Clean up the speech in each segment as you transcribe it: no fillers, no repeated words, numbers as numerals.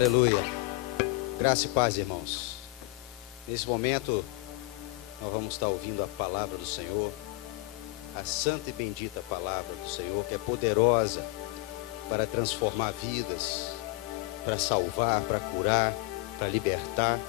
Aleluia. Graça e paz, irmãos. Nesse momento, nós vamos estar ouvindo a palavra do Senhor, a santa e bendita palavra do Senhor, que é poderosa para transformar vidas, para salvar, para curar, para libertar.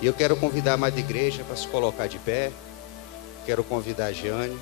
E eu quero convidar a amada igreja para se colocar de pé. Quero convidar a Jeane,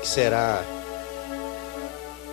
que será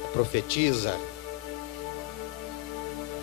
a profetisa,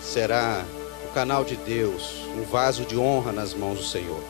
será o canal de Deus, um vaso de honra nas mãos do Senhor.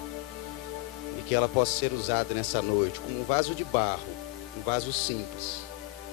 E que ela possa ser usada nessa noite como um vaso de barro, um vaso simples,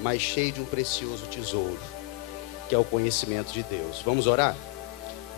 mas cheio de um precioso tesouro, que é o conhecimento de Deus. Vamos orar?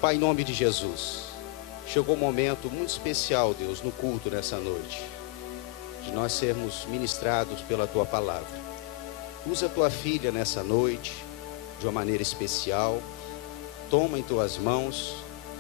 Pai, em nome de Jesus, chegou um momento muito especial, Deus, no culto nessa noite, de nós sermos ministrados pela Tua palavra. Usa a Tua filha nessa noite, de uma maneira especial. Toma em Tuas mãos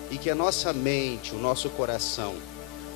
e que a nossa mente, o nosso coração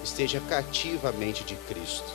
esteja cativamente de Cristo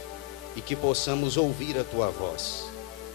e que possamos ouvir a Tua voz.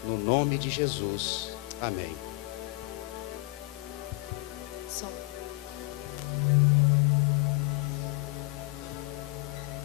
No nome de Jesus. Amém.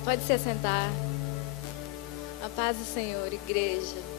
Pode se assentar. A paz do Senhor, igreja.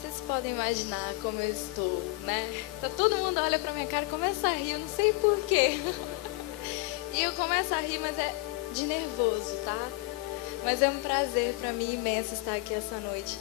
Vocês podem imaginar como eu estou, né? Tá, todo mundo olha pra minha cara e começa a rir, eu não sei porquê. E eu começo a rir, mas é de nervoso, tá? Mas é um prazer pra mim imenso estar aqui essa noite.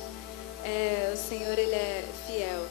O Senhor, Ele é fiel.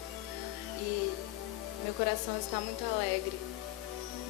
E meu coração está muito alegre.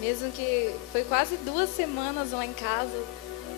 Mesmo que foi quase 2 semanas lá em casa,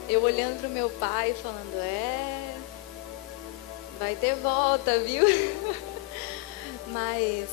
eu olhando pro meu pai e falando, vai ter volta, viu? Mas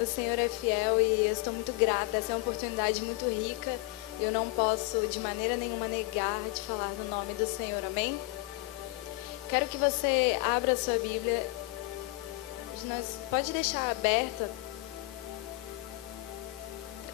o Senhor é fiel e eu estou muito grata. Essa é uma oportunidade muito rica. Eu não posso de maneira nenhuma negar de falar no nome do Senhor, amém? Quero que você abra a sua Bíblia. Pode deixar aberta.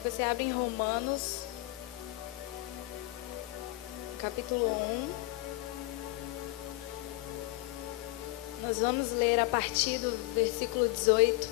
Você abre em Romanos, capítulo 1. Nós vamos ler a partir do versículo 18.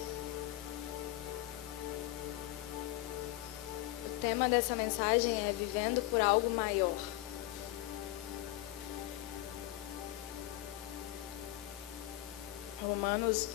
O tema dessa mensagem é Vivendo por Algo Maior. Romanos,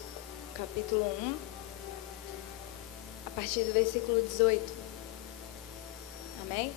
capítulo 1, a partir do versículo 18. Amém?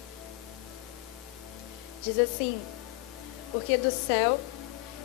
Diz assim: porque do céu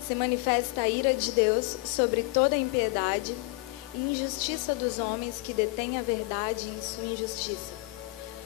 se manifesta a ira de Deus sobre toda a impiedade e injustiça dos homens que detêm a verdade em sua injustiça.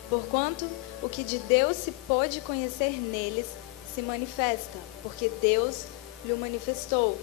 Porquanto o que de Deus se pôde conhecer neles se manifesta, porque Deus lhe manifestou.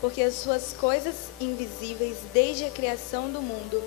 Porque as suas coisas invisíveis desde a criação do mundo,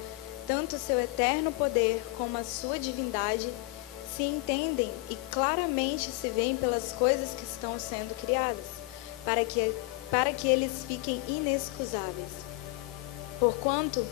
tanto o seu eterno poder como a sua divindade, se entendem e claramente se veem pelas coisas que estão sendo criadas, para que eles fiquem inexcusáveis. Porquanto,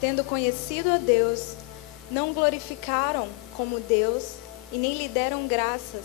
tendo conhecido a Deus, não glorificaram como Deus e nem lhe deram graças.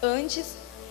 Antes,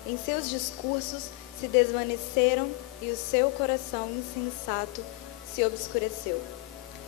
em seus discursos se desvaneceram e o seu coração insensato se obscureceu.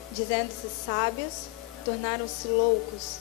Dizendo-se sábios, tornaram-se loucos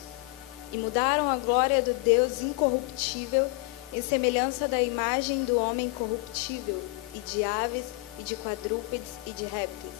e mudaram a glória do Deus incorruptível em semelhança da imagem do homem corruptível, e de aves, e de quadrúpedes, e de répteis.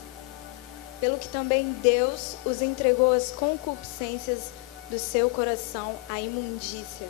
Pelo que também Deus os entregou às concupiscências do seu coração à imundícia,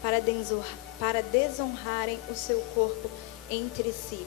para desonrarem o seu corpo entre si.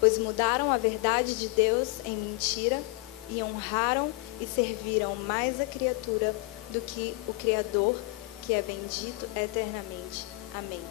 Pois mudaram a verdade de Deus em mentira, e honraram e serviram mais a criatura do que o Criador, que é bendito eternamente. Amém.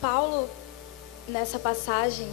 Paulo, nessa passagem,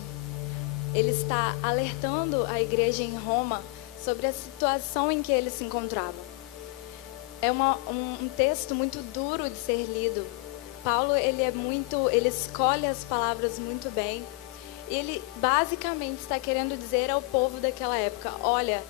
ele está alertando a igreja em Roma sobre a situação em que ele se encontrava. É um texto muito duro de ser lido. Paulo, ele escolhe as palavras muito bem. E ele basicamente está querendo dizer ao povo daquela época: olha,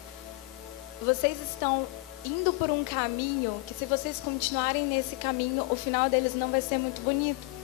vocês estão indo por um caminho que, se vocês continuarem nesse caminho, o final deles não vai ser muito bonito.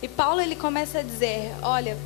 E Paulo, ele começa a dizer: olha,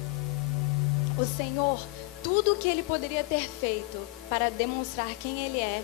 o Senhor tudo o que ele poderia ter feito para demonstrar quem ele é,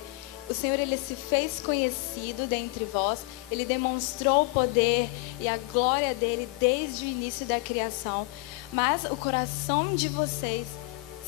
o Senhor, ele se fez conhecido dentre vós, ele demonstrou o poder e a glória dele desde o início da criação, mas o coração de vocês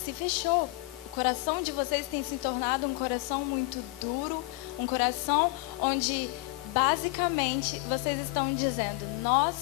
se fechou. O coração de vocês tem se tornado um coração muito duro, um coração onde basicamente vocês estão dizendo: nós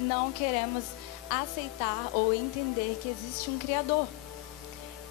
não queremos aceitar ou entender que existe um Criador.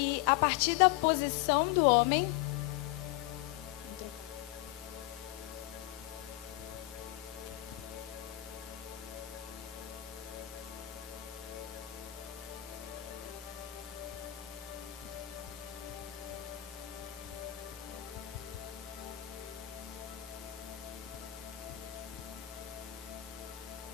E a partir da posição do homem,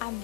amém.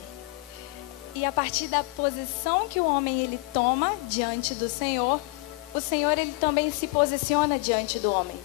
E a partir da posição que o homem ele toma diante do Senhor, o Senhor ele também se posiciona diante do homem.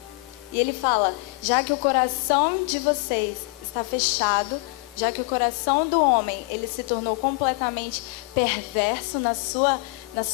E ele fala: já que o coração de vocês está fechado, já que o coração do homem ele se tornou completamente perverso na sua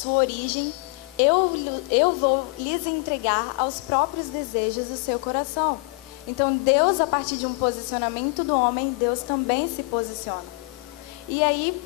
origem, eu vou lhes entregar aos próprios desejos do seu coração. Então Deus, a partir de um posicionamento do homem, Deus também se posiciona. E aí,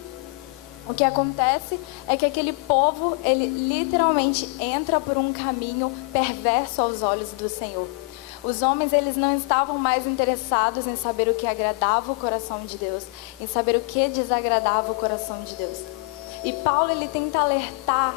o que acontece é que aquele povo, ele literalmente entra por um caminho perverso aos olhos do Senhor. Os homens, eles não estavam mais interessados em saber o que agradava o coração de Deus, em saber o que desagradava o coração de Deus. E Paulo, ele tenta alertar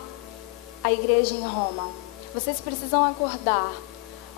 a igreja em Roma: vocês precisam acordar,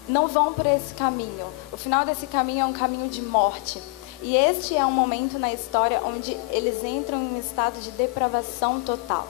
não vão por esse caminho. O final desse caminho é um caminho de morte. E este é um momento na história onde eles entram em um estado de depravação total.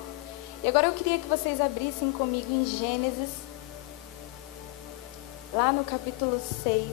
E agora eu queria que vocês abrissem comigo em Gênesis, lá no capítulo 6.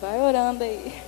Vai orando aí.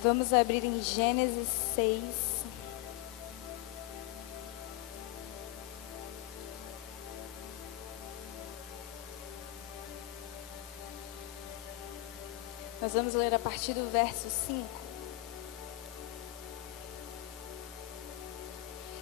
Vamos abrir em Gênesis 6. Nós vamos ler a partir do verso 5.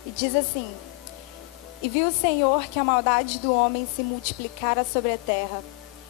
E diz assim: e viu o Senhor que a maldade do homem se multiplicara sobre a terra,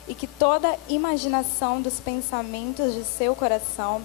e que toda imaginação dos pensamentos de seu coração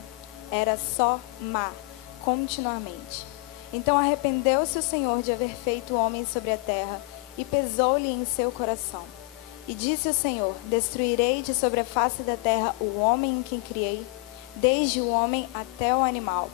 era só má, continuamente. Então arrependeu-se o Senhor de haver feito o homem sobre a terra, e pesou-lhe em seu coração. E disse o Senhor: destruirei de sobre a face da terra o homem em quem criei, desde o homem até o animal,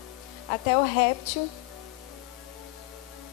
até o réptil,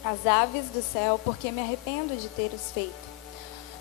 as aves do céu, porque me arrependo de ter-os feito.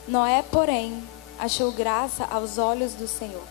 Noé, porém, achou graça aos olhos do Senhor.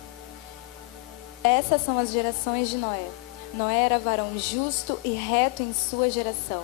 Essas são as gerações de Noé. Noé era varão justo e reto em sua geração.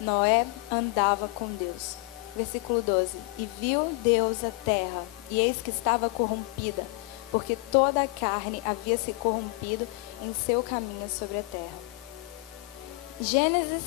Noé andava com Deus. Versículo 12. E viu Deus a terra, e eis que estava corrompida, porque toda a carne havia se corrompido em seu caminho sobre a terra. Gênesis,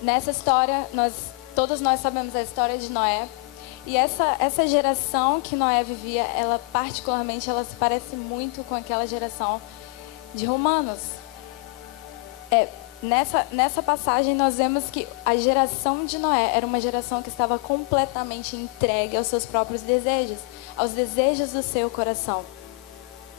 nessa história, todos nós sabemos a história de Noé. E essa geração que Noé vivia, ela particularmente, ela se parece muito com aquela geração de Romanos. Nessa passagem nós vemos que a geração de Noé era uma geração que estava completamente entregue aos seus próprios desejos, aos desejos do seu coração.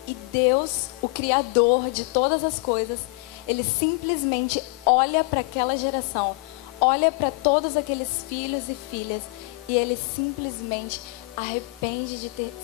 E Deus, o Criador de todas as coisas, ele simplesmente olha para aquela geração, olha para todos aqueles filhos e filhas, e ele simplesmente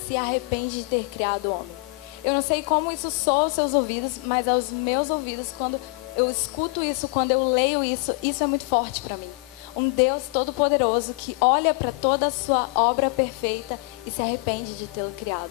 se arrepende de ter criado o homem. Eu não sei como isso soa aos seus ouvidos, mas aos meus ouvidos, quando eu escuto isso, quando eu leio isso, isso é muito forte para mim. Um Deus todo-poderoso que olha para toda a sua obra perfeita e se arrepende de tê-lo criado.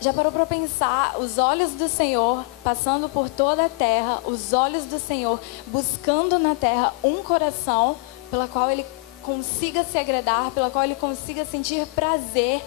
Já parou para pensar os olhos do Senhor passando por toda a terra, os olhos do Senhor buscando na terra um coração pela qual ele consiga se agradar, pela qual ele consiga sentir prazer,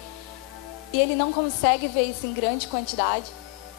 e ele não consegue ver isso em grande quantidade?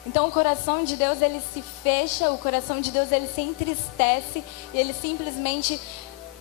Então o coração de Deus, ele se fecha, o coração de Deus, ele se entristece, e ele simplesmente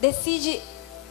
decide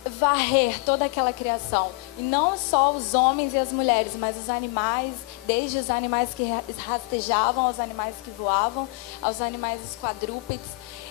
varrer toda aquela criação. E não só os homens e as mulheres, mas os animais, desde os animais que rastejavam, aos animais que voavam, aos animais os quadrúpedes.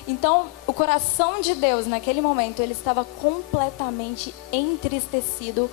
Então, o coração de Deus, naquele momento, ele estava completamente entristecido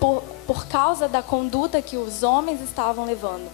por causa da conduta que os homens estavam levando.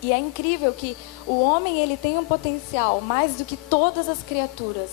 E é incrível que o homem, ele tem um potencial, mais do que todas as criaturas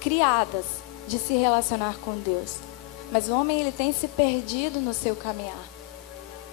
criadas, de se relacionar com Deus. Mas o homem, ele tem se perdido no seu caminhar.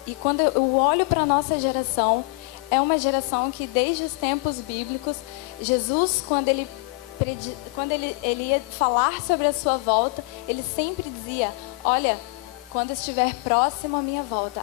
E quando eu olho para a nossa geração, é uma geração que desde os tempos bíblicos, Jesus, quando ele ia falar sobre a sua volta, ele sempre dizia: olha, quando estiver próximo à minha volta,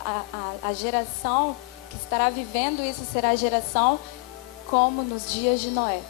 a geração que estará vivendo isso será a geração como nos dias de Noé.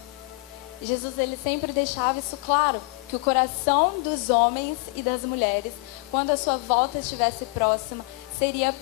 E Jesus, ele sempre deixava isso claro, que o coração dos homens e das mulheres, quando a sua volta estivesse próxima, seria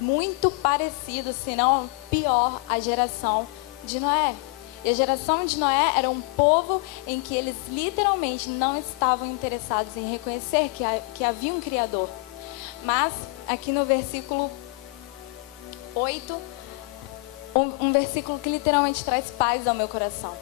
muito parecido, se não pior, à geração de Noé. E a geração de Noé era um povo em que eles literalmente não estavam interessados em reconhecer que havia um Criador. Mas aqui no versículo 8, um versículo que literalmente traz paz ao meu coração.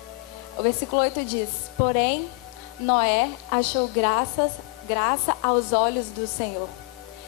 O versículo 8 diz: porém, Noé achou graça aos olhos do Senhor.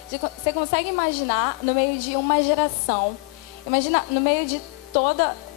Você consegue imaginar no meio de uma geração, imagina no meio de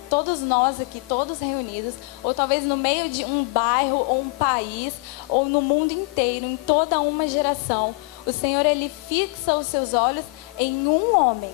todos nós aqui, todos reunidos, ou talvez no meio de um bairro ou um país, ou no mundo inteiro, em toda uma geração, o Senhor, ele fixa os seus olhos em um homem.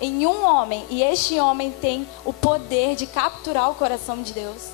Em um homem, e este homem tem o poder de capturar o coração de Deus.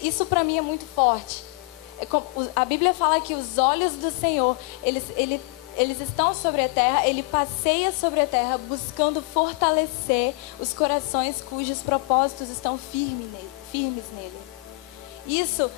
Isso para mim é muito forte. A Bíblia fala que os olhos do Senhor, eles estão sobre a terra, ele passeia sobre a terra buscando fortalecer os corações cujos propósitos estão firmes nele. Isso,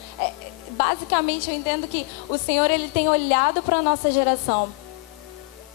basicamente eu entendo que o Senhor, ele tem olhado para a nossa geração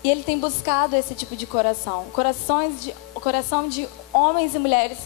e ele tem buscado esse tipo de coração. Coração de homens e mulheres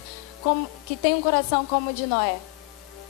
que tem um coração como o de Noé.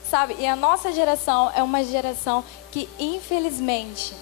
Sabe? E a nossa geração é uma geração que, infelizmente,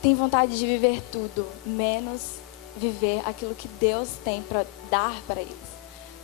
tem vontade de viver tudo, menos viver aquilo que Deus tem para dar para eles.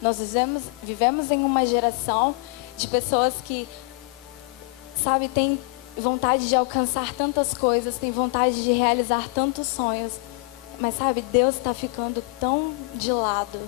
Nós vivemos em uma geração de pessoas que, sabe, tem vontade de alcançar tantas coisas, tem vontade de realizar tantos sonhos, mas sabe, Deus está ficando tão de lado,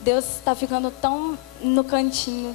Deus está ficando tão no cantinho.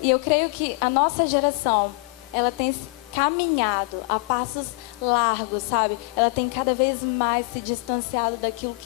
E eu creio que a nossa geração, ela tem caminhado a passos largos, sabe? Ela tem cada vez mais se distanciado daquilo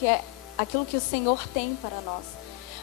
que o Senhor tem para nós.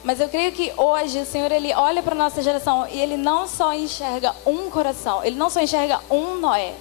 Mas eu creio que hoje o Senhor, ele olha para a nossa geração e ele não só enxerga um coração, ele não só enxerga um Noé,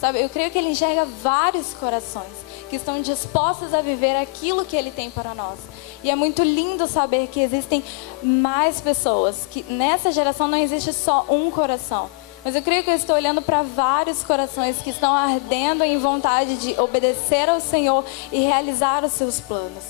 sabe? Eu creio que ele enxerga vários corações que estão dispostos a viver aquilo que ele tem para nós. E é muito lindo saber que existem mais pessoas, que nessa geração não existe só um coração. Mas eu creio que eu estou olhando para vários corações que estão ardendo em vontade de obedecer ao Senhor e realizar os seus planos.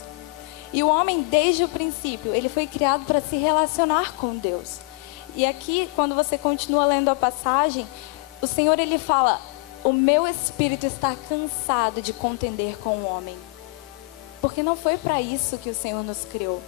E o homem, desde o princípio, ele foi criado para se relacionar com Deus. E aqui, quando você continua lendo a passagem, o Senhor, ele fala: o meu espírito está cansado de contender com o homem. Porque não foi para isso que o Senhor nos criou.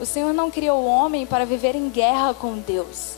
O Senhor não criou o homem para viver em guerra com Deus.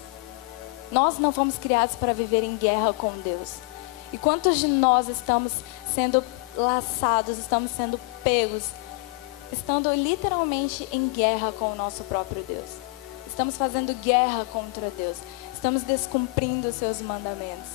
Nós não fomos criados para viver em guerra com Deus. E quantos de nós estamos sendo laçados, estamos sendo pegos, estando literalmente em guerra com o nosso próprio Deus? Estamos fazendo guerra contra Deus. Estamos descumprindo os seus mandamentos,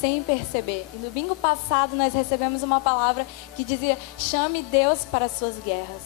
sem perceber. E no domingo passado nós recebemos uma palavra que dizia: chame Deus para as suas guerras.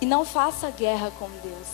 E não faça guerra com Deus.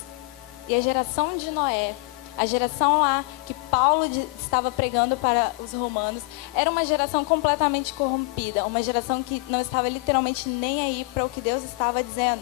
E a geração de Noé, a geração lá que Paulo estava pregando para os romanos, era uma geração completamente corrompida. Uma geração que não estava literalmente nem aí para o que Deus estava dizendo.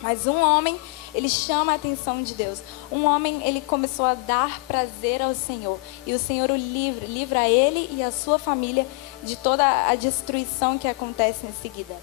Mas um homem, ele chama a atenção de Deus. Um homem, ele começou a dar prazer ao Senhor. E o Senhor o livra ele e a sua família de toda a destruição que acontece em seguida.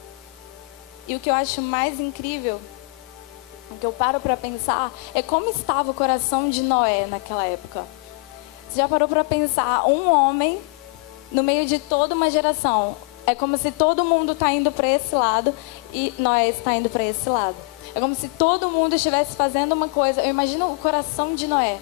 E o que eu acho mais incrível, o que eu paro para pensar, é como estava o coração de Noé naquela época. Você já parou para pensar, um homem no meio de toda uma geração, é como se todo mundo está indo para esse lado e Noé está indo para esse lado. É como se todo mundo estivesse fazendo uma coisa. Eu imagino o coração de Noé.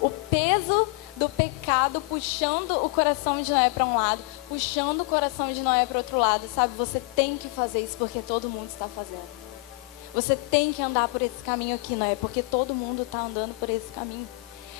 O peso do pecado puxando o coração de Noé para um lado, puxando o coração de Noé para outro lado. Sabe, você tem que fazer isso porque todo mundo está fazendo. Você tem que andar por esse caminho aqui, Noé, porque todo mundo está andando por esse caminho.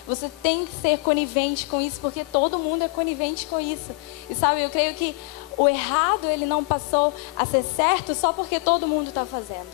Você tem que ser conivente com isso, porque todo mundo é conivente com isso. E sabe, eu creio que o errado, ele não passou a ser certo só porque todo mundo está fazendo.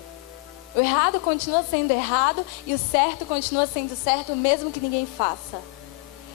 O errado continua sendo errado e o certo continua sendo certo, mesmo que ninguém faça.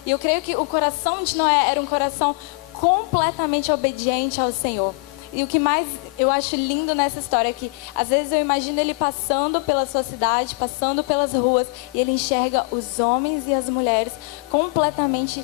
E eu creio que o coração de Noé era um coração completamente obediente ao Senhor. E o que mais eu acho lindo nessa história é que, às vezes eu imagino ele passando pela sua cidade, passando pelas ruas, e ele enxerga os homens e as mulheres completamente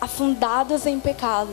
afundados em pecado.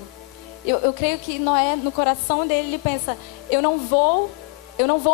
Eu creio que Noé, no coração dele, ele pensa, eu não vou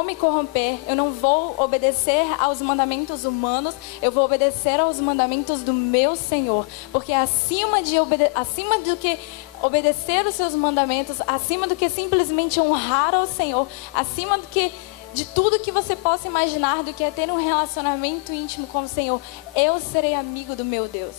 me corromper, eu não vou obedecer aos mandamentos humanos, eu vou obedecer aos mandamentos do meu Senhor. Porque acima do que obedecer os seus mandamentos, acima do que simplesmente honrar ao Senhor, acima do que de tudo que você possa imaginar, do que é ter um relacionamento íntimo com o Senhor, eu serei amigo do meu Deus.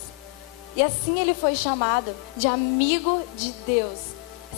E assim ele foi chamado de amigo de Deus.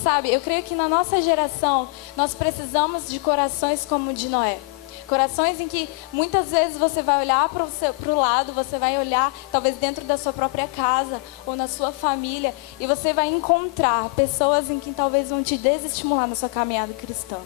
Sabe, eu creio que na nossa geração, nós precisamos de corações como o de Noé. Corações em que muitas vezes você vai olhar para o lado, você vai olhar talvez dentro da sua própria casa ou na sua família, e você vai encontrar pessoas em que talvez vão te desestimular na sua caminhada cristã.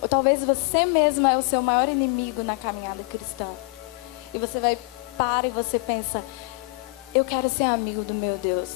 Ou talvez você mesma é o seu maior inimigo na caminhada cristã. E você vai para e você pensa, eu quero ser amigo do meu Deus.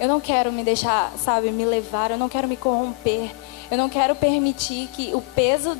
Eu não quero me deixar, sabe, me levar, eu não quero me corromper. Eu não quero permitir que o peso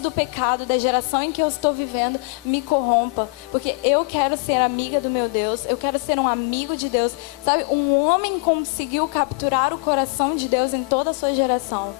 do pecado da geração em que eu estou vivendo me corrompa. Porque eu quero ser amiga do meu Deus, eu quero ser um amigo de Deus. Sabe, um homem conseguiu capturar o coração de Deus em toda a sua geração.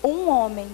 Um homem.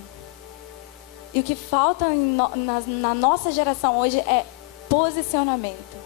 E o que falta na nossa geração hoje é posicionamento.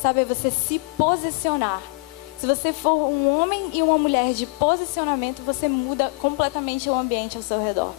Sabe, você se posicionar. Se você for um homem e uma mulher de posicionamento, você muda completamente o ambiente ao seu redor.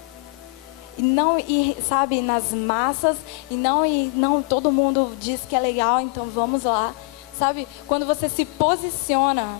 E não ir, sabe, nas massas, e não todo mundo diz que é legal, então vamos lá. Sabe, quando você se posiciona,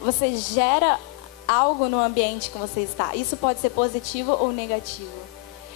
você gera algo no ambiente que você está. Isso pode ser positivo ou negativo.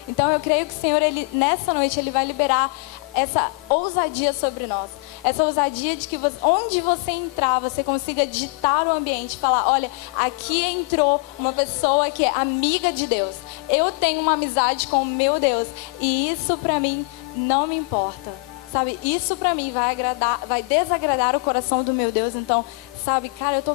Então eu creio que o Senhor, nessa noite, Ele vai liberar essa ousadia sobre nós. Essa ousadia de que onde você entrar, você consiga ditar o ambiente. Falar, olha, aqui entrou uma pessoa que é amiga de Deus. Eu tenho uma amizade com o meu Deus. E isso pra mim não me importa. Sabe, isso pra mim vai desagradar o coração do meu Deus. Então, sabe, cara, eu tô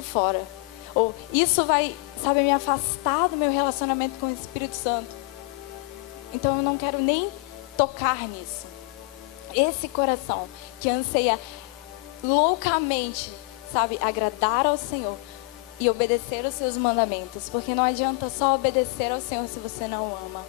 fora. Ou isso vai, sabe, me afastar do meu relacionamento com o Espírito Santo. Então eu não quero nem tocar nisso. Esse coração que anseia loucamente, sabe, agradar ao Senhor e obedecer os seus mandamentos. Porque não adianta só obedecer ao Senhor se você não o ama.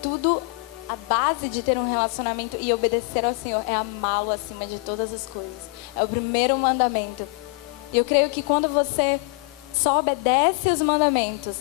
Tudo, a base de ter um relacionamento e obedecer ao Senhor é amá-lo acima de todas as coisas. É o primeiro mandamento. E eu creio que quando você só obedece os mandamentos,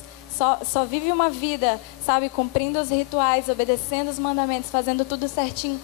só vive uma vida, sabe, cumprindo os rituais, obedecendo os mandamentos, fazendo tudo certinho.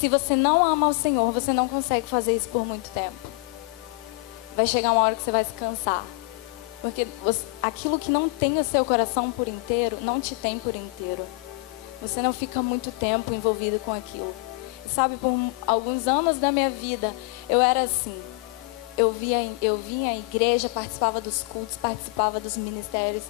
Se você não ama o Senhor, você não consegue fazer isso por muito tempo. Vai chegar uma hora que você vai se cansar. Porque aquilo que não tem o seu coração por inteiro, não te tem por inteiro. Você não fica muito tempo envolvido com aquilo. E sabe, por alguns anos da minha vida, eu era assim. Eu vinha à igreja, participava dos cultos, participava dos ministérios.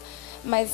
Mas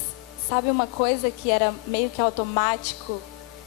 sabe uma coisa que era meio que automático?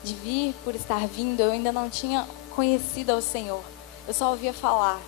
De vir por estar vindo, eu ainda não tinha conhecido ao Senhor. Eu só ouvia falar.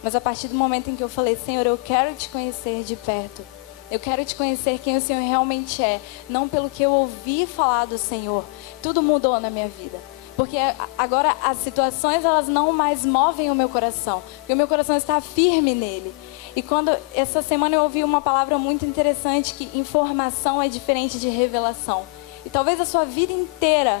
Mas a partir do momento em que eu falei, Senhor, eu quero te conhecer de perto. Eu quero te conhecer quem o Senhor realmente é. Não pelo que eu ouvi falar do Senhor. Tudo mudou na minha vida. Porque agora as situações, elas não mais movem o meu coração. Porque o meu coração está firme nele. E quando essa semana eu ouvi uma palavra muito interessante, que informação é diferente de revelação. E talvez a sua vida inteira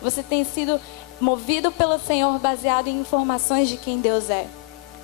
você tenha sido movido pelo Senhor baseado em informações de quem Deus é.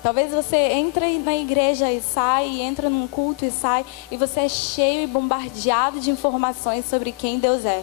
Talvez você entre na igreja e sai, entra num culto e sai, e você é cheio e bombardeado de informações sobre quem Deus é.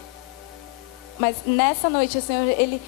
Mas nessa noite o Senhor, Ele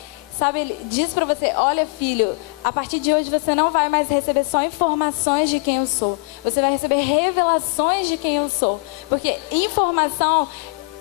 diz para você: olha, filho, a partir de hoje você não vai mais receber só informações de quem eu sou. Você vai receber revelações de quem eu sou. Porque informação,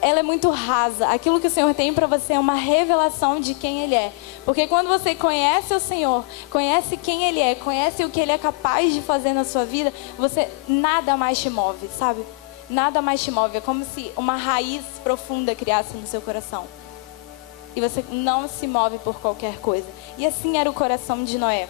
ela é muito rasa. Aquilo que o Senhor tem para você é uma revelação de quem Ele é. Porque quando você conhece o Senhor, conhece quem Ele é, conhece o que Ele é capaz de fazer na sua vida, você nada mais te move, sabe? Nada mais te move. É como se uma raiz profunda criasse no seu coração. E você não se move por qualquer coisa. E assim era o coração de Noé.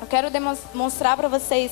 Eu quero demonstrar para vocês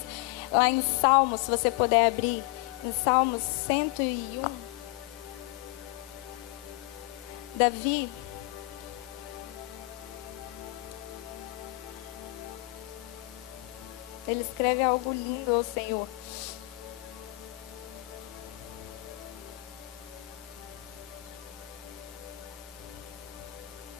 lá em Salmos, se você puder abrir, em Salmos 101. Davi, ele escreve algo lindo ao Senhor.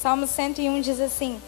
Salmo 101 diz assim: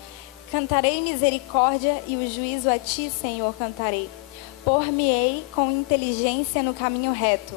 cantarei misericórdia e o juízo a ti, Senhor, cantarei. Por-me-ei com inteligência no caminho reto.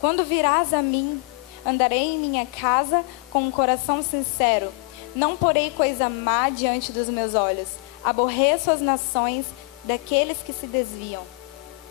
Quando virás a mim, andarei em minha casa com um coração sincero. Não porei coisa má diante dos meus olhos. Aborreço as nações daqueles que se desviam.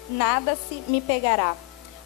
Nada se me pegará.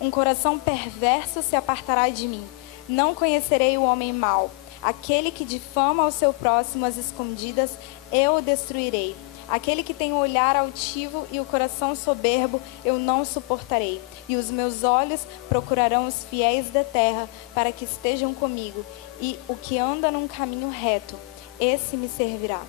Um coração perverso se apartará de mim. Não conhecerei o homem mau. Aquele que difama ao seu próximo às escondidas, eu o destruirei. Aquele que tem o olhar altivo e o coração soberbo, eu não suportarei. E os meus olhos procurarão os fiéis da terra, para que estejam comigo. E o que anda num caminho reto, esse me servirá.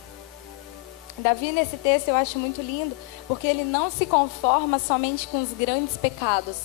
Davi, nesse texto, eu acho muito lindo, porque ele não se conforma somente com os grandes pecados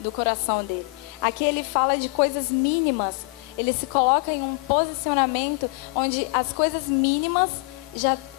do coração dele. Aqui ele fala de coisas mínimas. Ele se coloca em um posicionamento onde as coisas mínimas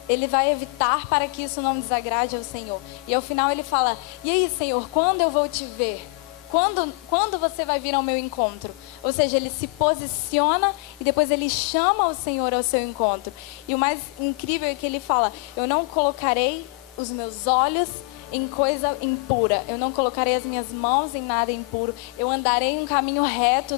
ele vai evitar para que isso não desagrade ao Senhor. E ao final ele fala: e aí, Senhor, quando eu vou te ver? Quando você vai vir ao meu encontro? Ou seja, ele se posiciona e depois ele chama o Senhor ao seu encontro. E o mais incrível é que ele fala: eu não colocarei os meus olhos em coisa impura. Eu não colocarei as minhas mãos em nada impuro. Eu andarei em um caminho reto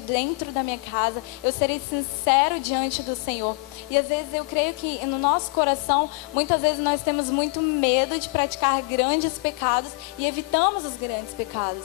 dentro da minha casa. Eu serei sincero diante do Senhor. E às vezes eu creio que no nosso coração, muitas vezes nós temos muito medo de praticar grandes pecados e evitamos os grandes pecados.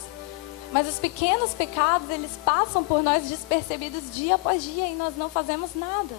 Mas os pequenos pecados, eles passam por nós despercebidos dia após dia e nós não fazemos nada.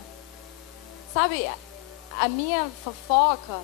Sabe, a minha fofoca,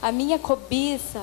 a minha cobiça,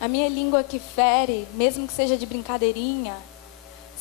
a minha língua que fere, mesmo que seja de brincadeirinha,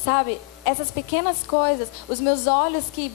sabe? Essas pequenas coisas, os meus olhos que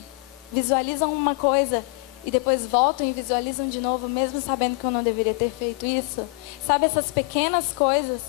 visualizam uma coisa e depois voltam e visualizam de novo, mesmo sabendo que eu não deveria ter feito isso. Sabe, essas pequenas coisas,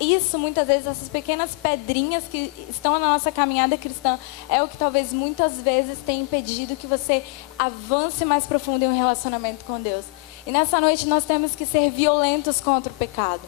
isso muitas vezes, essas pequenas pedrinhas que estão na nossa caminhada cristã, é o que talvez muitas vezes tenha impedido que você avance mais profundo em um relacionamento com Deus. E nessa noite nós temos que ser violentos contra o pecado.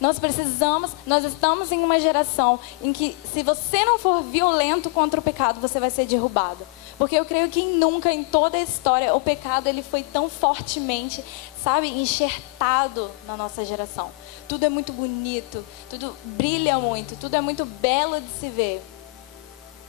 Nós estamos em uma geração em que, se você não for violento contra o pecado, você vai ser derrubado. Porque eu creio que nunca em toda a história o pecado ele foi tão fortemente, sabe, enxertado na nossa geração. Tudo é muito bonito, tudo brilha muito, tudo é muito belo de se ver.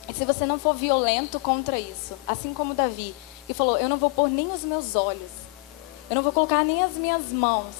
E se você não for violento contra isso, assim como Davi, que falou: eu não vou pôr nem os meus olhos, eu não vou colocar nem as minhas mãos,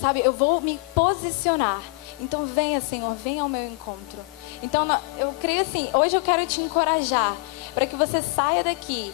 sabe, eu vou me posicionar. Então venha, Senhor, venha ao meu encontro. Então eu creio assim, hoje eu quero te encorajar para que você saia daqui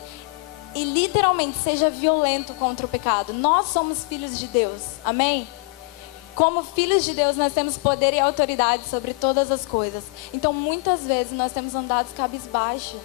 e literalmente seja violento contra o pecado. Nós somos filhos de Deus, amém? Como filhos de Deus, nós temos poder e autoridade sobre todas as coisas. Então muitas vezes nós temos andado cabisbaixo.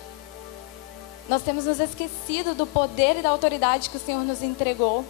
Nós temos nos esquecido do poder e da autoridade que o Senhor nos entregou.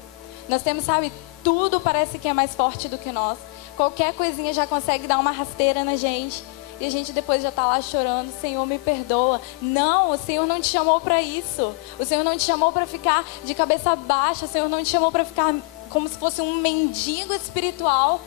Nós temos, sabe, tudo parece que é mais forte do que nós. Qualquer coisinha já consegue dar uma rasteira na gente. E a gente depois já está lá chorando: Senhor, me perdoa. Não, o Senhor não te chamou para isso. O Senhor não te chamou para ficar de cabeça baixa. O Senhor não te chamou para ficar como se fosse um mendigo espiritual.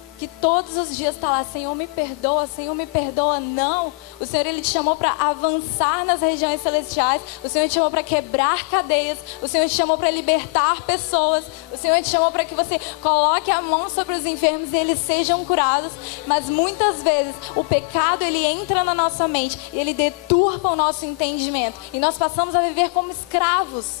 que todos os dias está lá, Senhor, me perdoa, Senhor, me perdoa. Não, o Senhor, Ele te chamou para avançar nas regiões celestiais. O Senhor te chamou para quebrar cadeias. O Senhor te chamou para libertar pessoas. O Senhor te chamou para que você coloque a mão sobre os enfermos e eles sejam curados. Mas muitas vezes o pecado, ele entra na nossa mente e ele deturpa o nosso entendimento. E nós passamos a viver como escravos,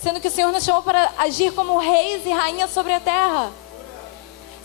sendo que o Senhor nos chamou para agir como reis e rainhas sobre a terra.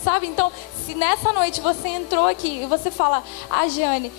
Sabe, então, se nessa noite você entrou aqui e você fala, Giane,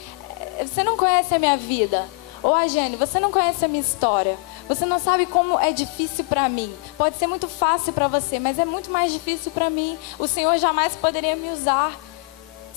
você não conhece a minha vida. Ou, Giane, você não conhece a minha história. Você não sabe como é difícil para mim. Pode ser muito fácil para você, mas é muito mais difícil para mim. O Senhor jamais poderia me usar.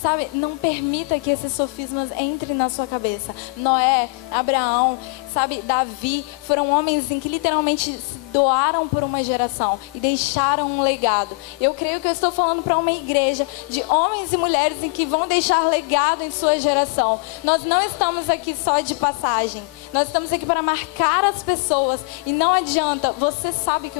Sabe, não permita que esses sofismas entrem na sua cabeça. Noé, Abraão, sabe, Davi, foram homens em que literalmente se doaram por uma geração e deixaram um legado. Eu creio que eu estou falando para uma igreja de homens e mulheres em que vão deixar legado em sua geração. Nós não estamos aqui só de passagem. Nós estamos aqui para marcar as pessoas. E não adianta, você sabe que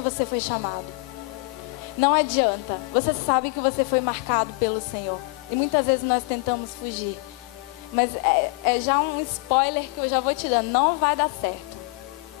você foi chamado. Não adianta, você sabe que você foi marcado pelo Senhor. E muitas vezes nós tentamos fugir. Mas é já um spoiler que eu já vou te dar. Não vai dar certo.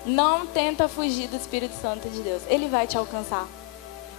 Não tenta fugir do Espírito Santo de Deus. Ele vai te alcançar.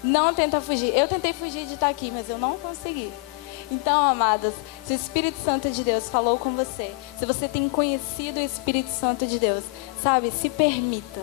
Não tenta fugir. Eu tentei fugir de estar aqui, mas eu não consegui. Então, amadas, se o Espírito Santo de Deus falou com você, se você tem conhecido o Espírito Santo de Deus, sabe, se permita.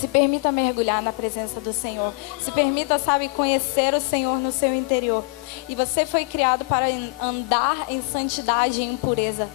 Se permita mergulhar na presença do Senhor. Se permita, sabe, conhecer o Senhor no seu interior. E você foi criado para andar em santidade e em pureza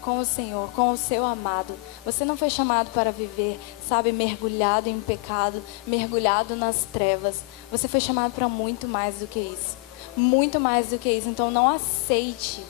com o Senhor, com o seu amado. Você não foi chamado para viver, sabe, mergulhado em pecado, mergulhado nas trevas. Você foi chamado para muito mais do que isso. Muito mais do que isso. Então não aceite.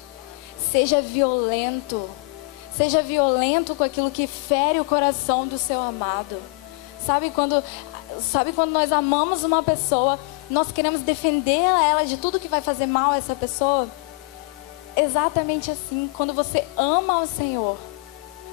Seja violento. Seja violento com aquilo que fere o coração do seu amado. Sabe quando nós amamos uma pessoa, nós queremos defender ela de tudo que vai fazer mal a essa pessoa? Exatamente assim, quando você ama o Senhor,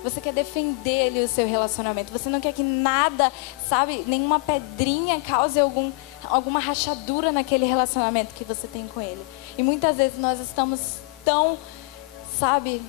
você quer defender Ele e o seu relacionamento. Você não quer que nada, sabe, nenhuma pedrinha cause alguma rachadura naquele relacionamento que você tem com Ele. E muitas vezes nós estamos tão, sabe,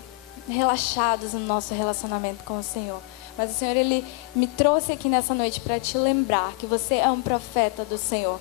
relaxados no nosso relacionamento com o Senhor. Mas o Senhor, Ele me trouxe aqui nessa noite para te lembrar que você é um profeta do Senhor.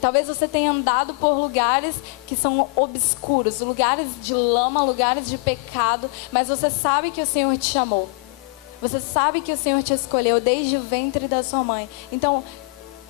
Talvez você tenha andado por lugares que são obscuros, lugares de lama, lugares de pecado, mas você sabe que o Senhor te chamou. Você sabe que o Senhor te escolheu desde o ventre da sua mãe. Então,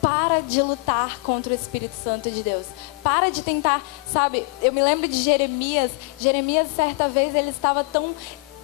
para de lutar contra o Espírito Santo de Deus. Para de tentar, sabe, eu me lembro de Jeremias. Jeremias, certa vez, ele estava tão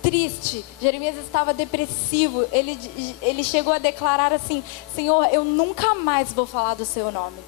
triste, Jeremias estava depressivo, ele chegou a declarar assim, Senhor, eu nunca mais vou falar do seu nome,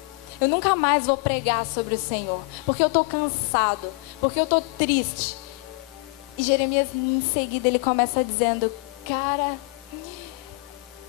eu nunca mais vou pregar sobre o Senhor, porque eu estou cansado, porque eu estou triste. E Jeremias em seguida ele começa dizendo, cara,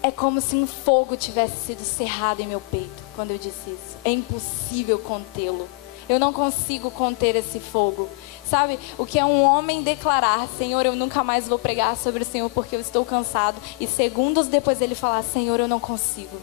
é como se um fogo tivesse sido cerrado em meu peito, quando eu disse isso, é impossível contê-lo. Eu não consigo conter esse fogo. Sabe, o que é um homem declarar, Senhor, eu nunca mais vou pregar sobre o Senhor porque eu estou cansado. E segundos depois ele falar, Senhor, eu não consigo.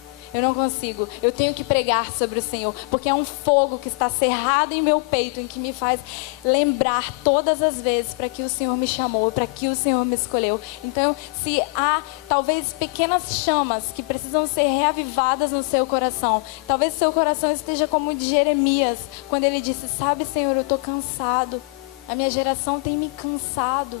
Eu não consigo, eu tenho que pregar sobre o Senhor, porque é um fogo que está cerrado em meu peito, em que me faz lembrar todas as vezes para que o Senhor me chamou, para que o Senhor me escolheu. Então, se há talvez pequenas chamas que precisam ser reavivadas no seu coração, talvez seu coração esteja como o de Jeremias, quando ele disse, sabe, Senhor, eu estou cansado, a minha geração tem me cansado.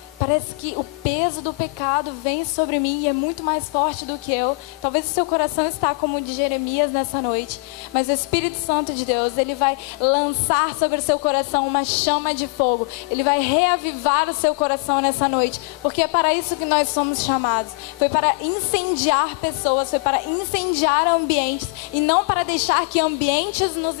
Parece que o peso do pecado vem sobre mim e é muito mais forte do que eu. Talvez o seu coração está como o de Jeremias nessa noite. Mas o Espírito Santo de Deus, Ele vai lançar sobre o seu coração uma chama de fogo. Ele vai reavivar o seu coração nessa noite. Porque é para isso que nós somos chamados. Foi para incendiar pessoas, foi para incendiar ambientes. E não para deixar que ambientes nos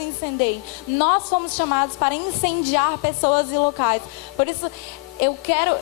incendiem. Nós fomos chamados para incendiar pessoas e locais. Por isso, eu quero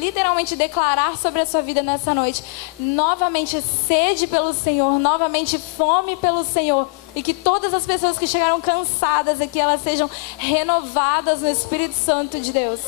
literalmente declarar sobre a sua vida nessa noite, novamente sede pelo Senhor, novamente fome pelo Senhor, e que todas as pessoas que chegaram cansadas aqui, elas sejam renovadas no Espírito Santo de Deus.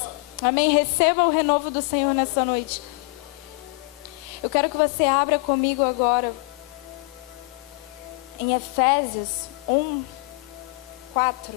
Amém? Receba o renovo do Senhor nessa noite. Eu quero que você abra comigo agora em Efésios 1:4.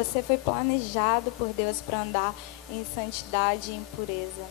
Você foi planejado por Deus para andar em santidade e em pureza.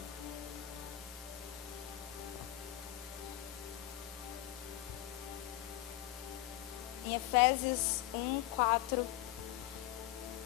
Em Efésios 1:4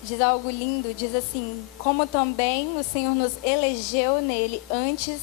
diz algo lindo, diz assim: como também o Senhor nos elegeu nele antes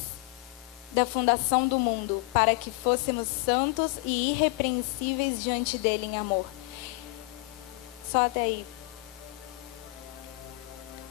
da fundação do mundo, para que fôssemos santos e irrepreensíveis diante dele em amor. Só até aí.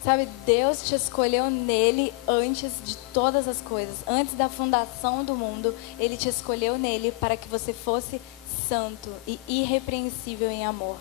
Sabe, Deus te escolheu nele antes de todas as coisas. Antes da fundação do mundo, Ele te escolheu nele para que você fosse santo e irrepreensível em amor.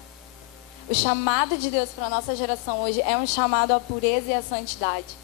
O chamado de Deus para a nossa geração hoje é um chamado à pureza e à santidade.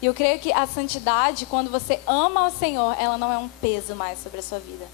E eu creio que a santidade, quando você ama o Senhor, ela não é um peso mais sobre a sua vida.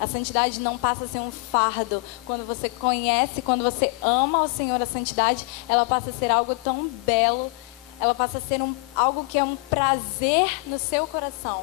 A santidade não passa a ser um fardo. Quando você conhece, quando você ama o Senhor, a santidade, ela passa a ser algo tão belo. Ela passa a ser algo que é um prazer no seu coração.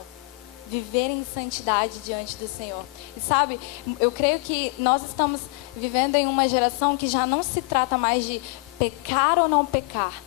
Viver em santidade diante do Senhor. E sabe, eu creio que nós estamos vivendo em uma geração que já não se trata mais de pecar ou não pecar.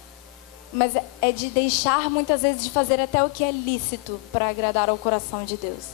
Mas é de deixar muitas vezes de fazer até o que é lícito para agradar ao coração de Deus.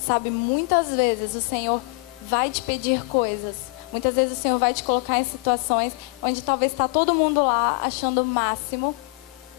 Sabe, muitas vezes o Senhor vai te pedir coisas. Muitas vezes o Senhor vai te colocar em situações onde talvez está todo mundo lá achando o máximo.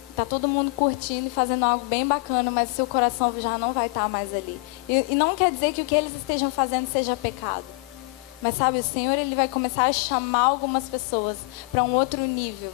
Está todo mundo curtindo e fazendo algo bem bacana, mas o seu coração já não vai estar mais ali. E não quer dizer que o que eles estejam fazendo seja pecado. Mas sabe, o Senhor ele vai começar a chamar algumas pessoas para um outro nível.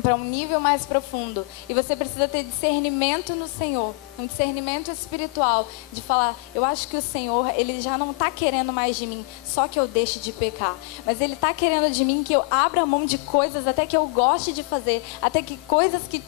Para um nível mais profundo. E você precisa ter discernimento no Senhor. Um discernimento espiritual. De falar, eu acho que o Senhor, Ele já não está querendo mais de mim. Só que eu deixe de pecar. Mas Ele está querendo de mim que eu abra mão de coisas até que eu goste de fazer. Até que coisas que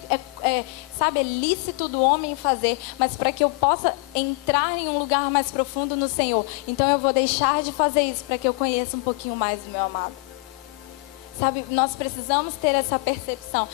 sabe, é lícito do homem fazer. Mas para que eu possa entrar em um lugar mais profundo no Senhor. Então eu vou deixar de fazer isso para que eu conheça um pouquinho mais do meu amado. Sabe, nós precisamos ter essa percepção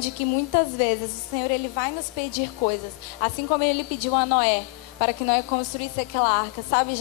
de que muitas vezes o Senhor ele vai nos pedir coisas, assim como Ele pediu a Noé, para que Noé construísse aquela arca. Sabe,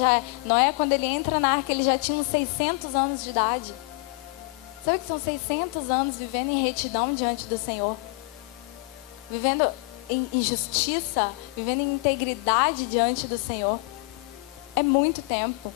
Noé, quando ele entra na arca, ele já tinha uns 600 anos de idade. Sabe que são 600 anos vivendo em retidão diante do Senhor? Vivendo em justiça, vivendo em integridade diante do Senhor. É muito tempo.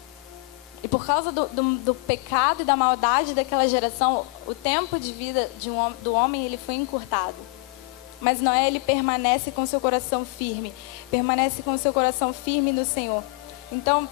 E por causa do pecado e da maldade daquela geração, o tempo de vida do homem ele foi encurtado. Mas Noé ele permanece com seu coração firme. Permanece com seu coração firme no Senhor. Então,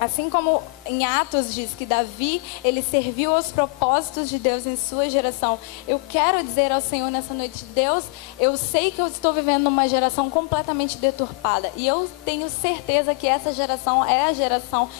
assim como em Atos diz que Davi, ele serviu aos propósitos de Deus em sua geração. Eu quero dizer ao Senhor nessa noite, Deus, eu sei que eu estou vivendo numa geração completamente deturpada. E eu tenho certeza que essa geração é a geração,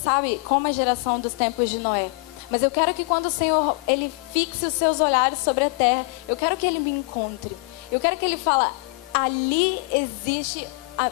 sabe, como a geração dos tempos de Noé. Mas eu quero que quando o Senhor, Ele fixe os seus olhares sobre a terra, eu quero que Ele me encontre. Eu quero que Ele fale, ali existe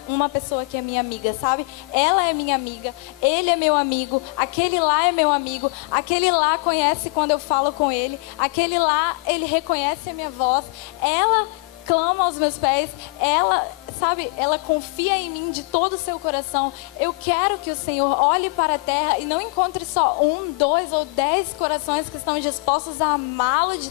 uma pessoa que é minha amiga, sabe? Ela é minha amiga, ele é meu amigo, aquele lá é meu amigo, aquele lá conhece quando eu falo com ele, aquele lá, ele reconhece a minha voz, ela clama aos meus pés, ela, sabe, ela confia em mim de todo o seu coração. Eu quero que o Senhor olhe para a terra e não encontre só 1, 2 ou 10 corações que estão dispostos a amá-lo de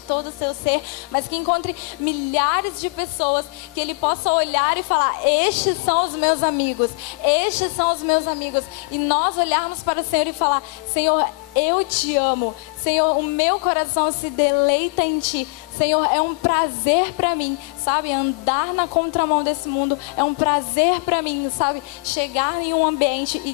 todo o seu ser, mas que encontre milhares de pessoas que Ele possa olhar e falar, estes são os meus amigos, estes são os meus amigos. E nós olharmos para o Senhor e falar, Senhor, eu te amo. Senhor, o meu coração se deleita em Ti. Senhor, é um prazer para mim, sabe? Andar na contramão desse mundo é um prazer para mim, sabe? Chegar em um ambiente e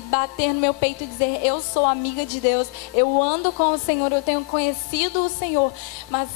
bater no meu peito e dizer, eu sou amiga de Deus. Eu ando com o Senhor, eu tenho conhecido o Senhor. Mas,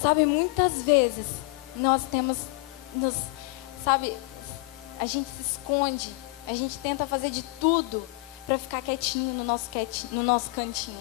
sabe, muitas vezes nós sabe, a gente se esconde. A gente tenta fazer de tudo para ficar quietinho no nosso cantinho.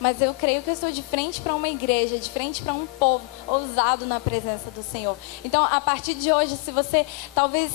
Mas eu creio que eu estou de frente para uma igreja, de frente para um povo ousado na presença do Senhor. Então, a partir de hoje, se você talvez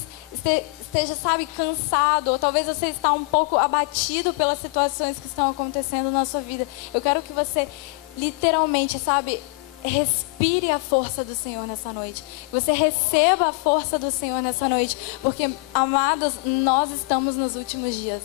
esteja, sabe, cansado, ou talvez você está um pouco abatido pelas situações que estão acontecendo na sua vida, eu quero que você literalmente, sabe, respire a força do Senhor nessa noite. Que você receba a força do Senhor nessa noite. Porque, amados, nós estamos nos últimos dias.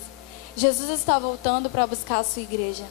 Jesus está voltando para buscar a sua igreja.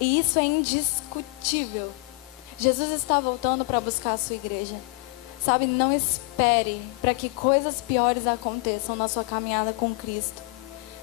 E isso é indiscutível. Jesus está voltando para buscar a sua igreja. Sabe, não espere para que coisas piores aconteçam na sua caminhada com Cristo.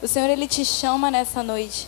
O Senhor, Ele te chama nessa noite.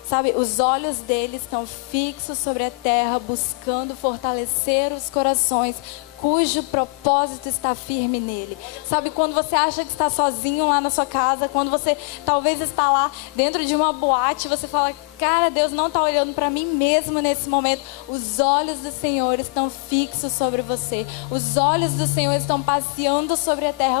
Sabe, os olhos dele estão fixos sobre a terra, buscando fortalecer os corações, cujo propósito está firme nele. Sabe, quando você acha que está sozinho lá na sua casa, quando você talvez está lá dentro de uma boate, você fala, cara, Deus não está olhando para mim mesmo nesse momento. Os olhos do Senhor estão fixos sobre você. Os olhos do Senhor estão passeando sobre a terra,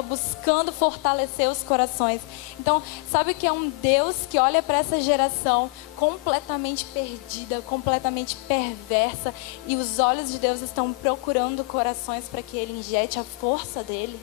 buscando fortalecer os corações. Então, sabe que é um Deus que olha para essa geração completamente perdida, completamente perversa, e os olhos de Deus estão procurando corações para que Ele injete a força dele.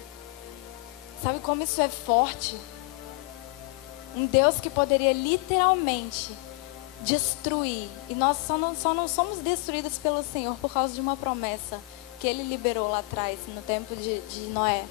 Sabe como isso é forte? Um Deus que poderia literalmente destruir, e nós só não somos destruídos pelo Senhor por causa de uma promessa que Ele liberou lá atrás, no tempo de Noé,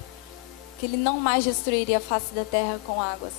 que Ele não mais destruiria a face da terra com águas.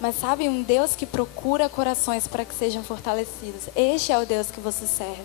Mas sabe, um Deus que procura corações para que sejam fortalecidos. Este é o Deus que você serve.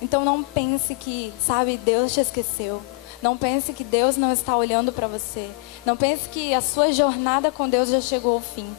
Então não pense que, sabe, Deus te esqueceu. Não pense que Deus não está olhando para você. Não pense que a sua jornada com Deus já chegou ao fim.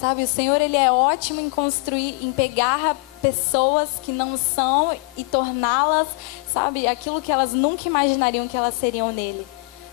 Sabe, o Senhor, Ele é ótimo em construir, em pegar pessoas que não são e torná-las, sabe, aquilo que elas nunca imaginariam que elas seriam nele.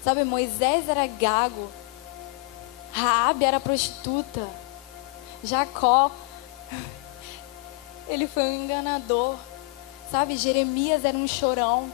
Sabe, Moisés era gago. Raabe era prostituta. Jacó, ele foi um enganador. Sabe, Jeremias era um chorão.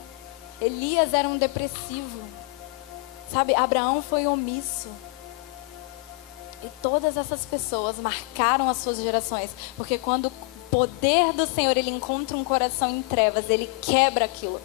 Elias era um depressivo. Sabe, Abraão foi omisso. E todas essas pessoas marcaram as suas gerações. Porque quando o poder do Senhor, ele encontra um coração em trevas, ele quebra aquilo.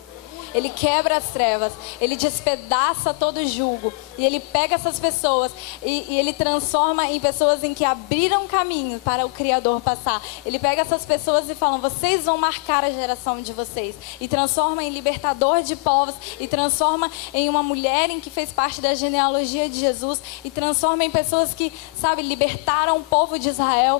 Ele quebra as trevas, ele despedaça todo o jugo. E ele pega essas pessoas e ele transforma em pessoas em que abriram caminho para o Criador passar. Ele pega essas pessoas e fala, vocês vão marcar a geração de vocês. E transforma em libertador de povos. E transforma em uma mulher em que fez parte da genealogia de Jesus. E transforma em pessoas que, sabe, libertaram o povo de Israel.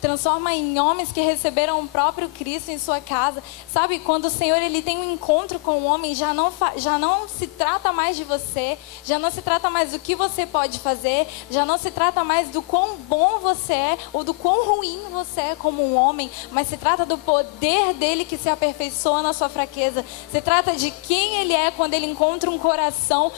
Transforma em homens que receberam o próprio Cristo em sua casa. Sabe, quando o Senhor, ele tem um encontro com o homem, já não se trata mais de você, já não se trata mais do que você pode fazer, já não se trata mais do quão bom você é ou do quão ruim você é como um homem, mas se trata do poder dele que se aperfeiçoa na sua fraqueza. Se trata de quem ele é quando ele encontra um coração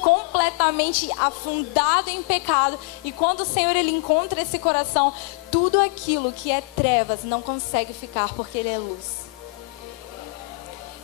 completamente afundado em pecado. E quando o Senhor, ele encontra esse coração, tudo aquilo que é trevas não consegue ficar, porque ele é luz.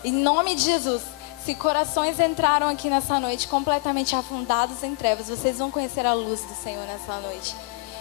Em nome de Jesus, se corações entraram aqui nessa noite completamente afundados em trevas, vocês vão conhecer a luz do Senhor nessa noite.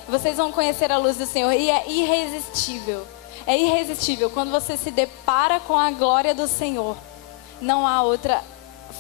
Vocês vão conhecer a luz do Senhor e é irresistível. É irresistível. Quando você se depara com a glória do Senhor, não há outra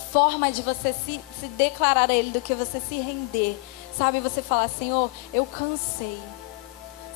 forma de você se declarar a Ele do que você se render. Sabe, você falar, Senhor, eu cansei.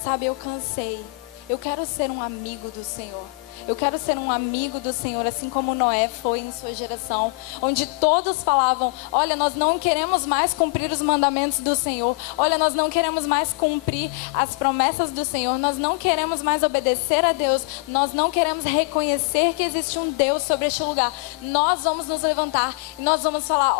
Sabe, eu cansei. Eu quero ser um amigo do Senhor. Eu quero ser um amigo do Senhor, assim como Noé foi em sua geração, onde todos falavam, olha, nós não queremos mais cumprir os mandamentos do Senhor, olha, nós não queremos mais cumprir as promessas do Senhor, nós não queremos mais obedecer a Deus, nós não queremos reconhecer que existe um Deus sobre este lugar. Nós vamos nos levantar e nós vamos falar,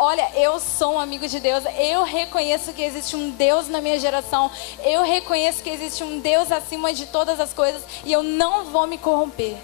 olha, eu sou um amigo de Deus, eu reconheço que existe um Deus na minha geração, eu reconheço que existe um Deus acima de todas as coisas e eu não vou me corromper.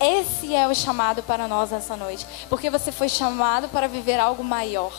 Esse é o chamado para nós nessa noite. Porque você foi chamado para viver algo maior.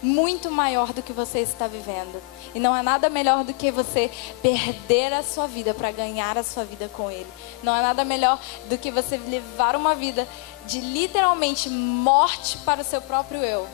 Muito maior do que você está vivendo. E não há nada melhor do que você perder a sua vida para ganhar a sua vida com Ele. Não há nada melhor do que você levar uma vida de literalmente morte para o seu próprio eu.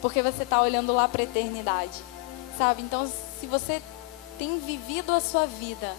Porque você está olhando lá para a eternidade. Sabe? Então, se você tem vivido a sua vida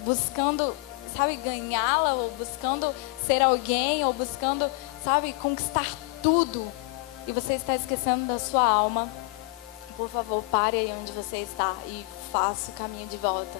buscando, sabe, ganhá-la, ou buscando ser alguém, ou buscando, sabe, conquistar tudo, e você está esquecendo da sua alma, por favor, pare aí onde você está e faça o caminho de volta.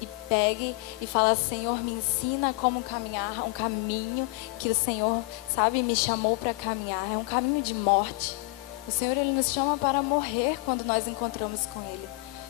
E pegue e fala, Senhor, me ensina como caminhar, um caminho que o Senhor, sabe, me chamou para caminhar. É um caminho de morte. O Senhor, Ele nos chama para morrer quando nós encontramos com Ele.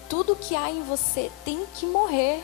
Tudo que há em você tem que morrer.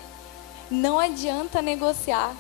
Não adianta negociar.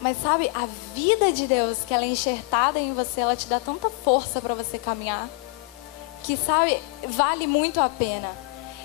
Mas sabe, a vida de Deus, que ela é enxertada em você, ela te dá tanta força para você caminhar, que sabe, vale muito a pena.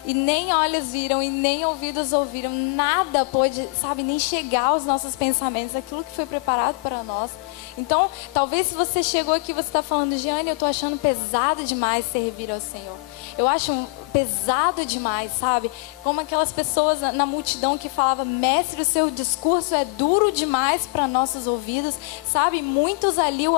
E nem olhos viram e nem ouvidos ouviram, nada pôde, sabe, nem chegar aos nossos pensamentos, aquilo que foi preparado para nós. Então, talvez se você chegou aqui, você está falando, Giane, eu estou achando pesado demais servir ao Senhor. Eu acho pesado demais, sabe? Como aquelas pessoas na multidão que falavam, mestre, o seu discurso é duro demais para nossos ouvidos, sabe? Muitos ali o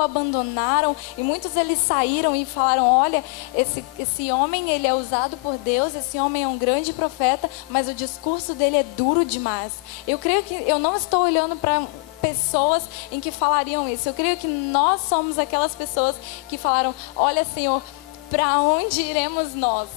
abandonaram e muitos eles saíram e falaram, olha, esse homem, ele é usado por Deus, esse homem é um grande profeta, mas o discurso dele é duro demais. Eu creio que eu não estou olhando para pessoas em que falariam isso. Eu creio que nós somos aquelas pessoas que falaram, olha, Senhor, para onde iremos nós?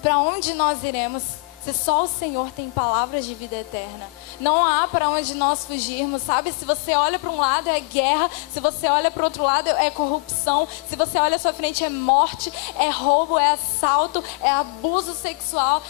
Para onde nós iremos? Se só o Senhor tem palavras de vida eterna. Não há para onde nós fugirmos, sabe? Se você olha para um lado é guerra, se você olha para o outro lado é corrupção, se você olha à sua frente é morte, é roubo, é assalto, é abuso sexual,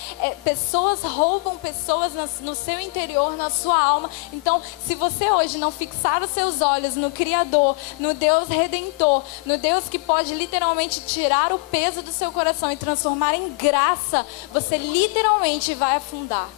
pessoas roubam pessoas no seu interior, na sua alma. Então, se você hoje não fixar os seus olhos no Criador, no Deus Redentor, no Deus que pode literalmente tirar o peso do seu coração e transformar em graça, você literalmente vai afundar.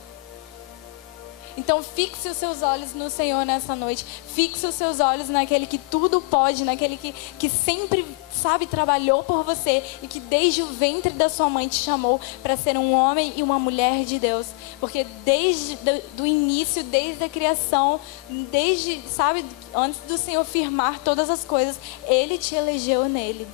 Então fixe os seus olhos no Senhor nessa noite. Fixe os seus olhos naquele que tudo pode, naquele que sempre, sabe, trabalhou por você e que desde o ventre da sua mãe te chamou para ser um homem e uma mulher de Deus. Porque desde do início, desde a criação, desde, sabe, antes do Senhor firmar todas as coisas, Ele te elegeu nele.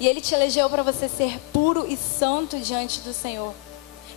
E Ele te elegeu para você ser puro e santo diante do Senhor.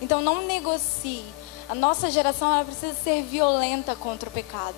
Então não negocie. A nossa geração, ela precisa ser violenta contra o pecado.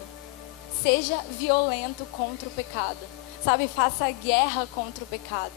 Seja violento contra o pecado. Sabe, faça guerra contra o pecado.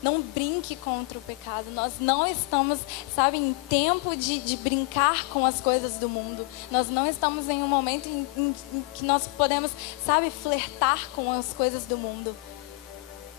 Não brinque contra o pecado. Nós não estamos, sabe, em tempo de brincar com as coisas do mundo. Nós não estamos em um momento em que nós podemos, sabe, flertar com as coisas do mundo.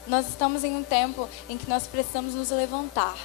Nós estamos em um tempo em que nós precisamos nos levantar.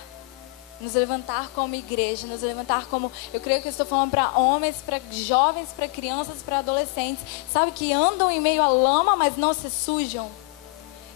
Nos levantar como igreja, nos levantar como... Eu creio que eu estou falando para homens, para jovens, para crianças, para adolescentes. Sabe, que andam em meio à lama, mas não se sujam.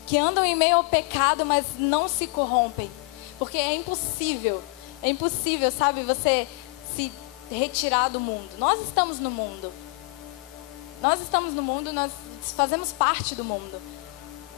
Que andam em meio ao pecado, mas não se corrompem. Porque é impossível, sabe, você se retirar do mundo. Nós estamos no mundo. Nós fazemos parte do mundo.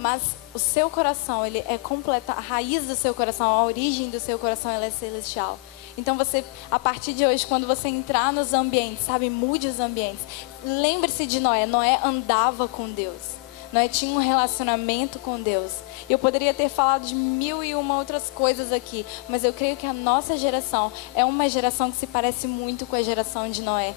Mas o seu coração, ele é completo, a raiz do seu coração, a origem do seu coração, ela é celestial. Então você, a partir de hoje, quando você entrar nos ambientes, sabe, mude os ambientes. Lembre-se de Noé. Noé andava com Deus. Noé tinha um relacionamento com Deus. Eu poderia ter falado de 1001 outras coisas aqui, mas eu creio que a nossa geração é uma geração que se parece muito com a geração de Noé.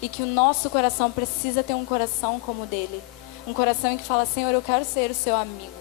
E que o nosso coração precisa ter um coração como o dele. Um coração em que fala, Senhor, eu quero ser o seu amigo.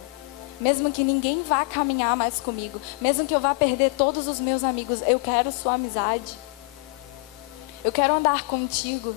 Mesmo que ninguém vá caminhar mais comigo. Mesmo que eu vá perder todos os meus amigos. Eu quero sua amizade. Eu quero andar contigo.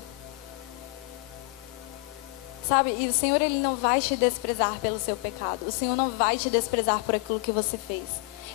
Sabe, e o Senhor, Ele não vai te desprezar pelo seu pecado. O Senhor não vai te desprezar por aquilo que você fez.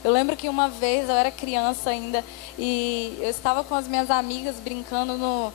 Eu lembro que uma vez, eu era criança ainda, e eu estava com as minhas amigas brincando no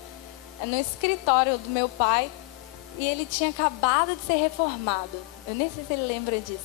escritório do meu pai. E ele tinha acabado de ser reformado. Eu nem sei se ele lembra disso.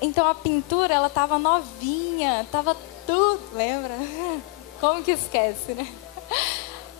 Então a pintura, ela estava novinha, estava tudo, lembra? Como que esquece, né?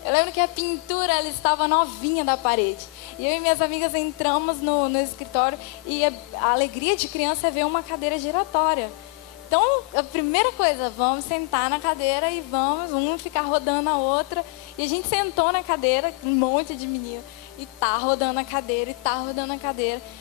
Eu lembro que a pintura, ela estava novinha da parede. E eu e minhas amigas entramos no escritório e a alegria de criança é ver uma cadeira giratória. Então, a primeira coisa, vamos sentar na cadeira e vamos ficar rodando a outra. E a gente sentou na cadeira, um monte de menino. E tá rodando a cadeira,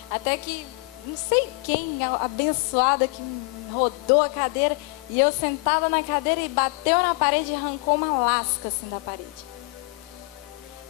até que, não sei quem, abençoada, que rodou a cadeira. E eu sentada na cadeira e bateu na parede e arrancou uma lasca assim da parede.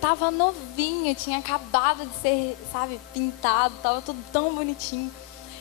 Tava novinho, tinha acabado de ser, sabe, pintado, tava tudo tão bonitinho.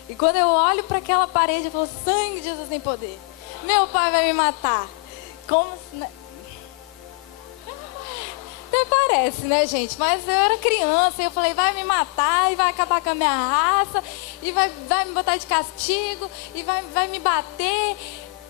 E quando eu olho para aquela parede, eu falo, sangue de Jesus tem poder. Meu pai vai me matar. Como se... Até parece, né, gente? Mas eu era criança e eu falei, vai me matar e vai acabar com a minha raça e vai me botar de castigo e vai me bater.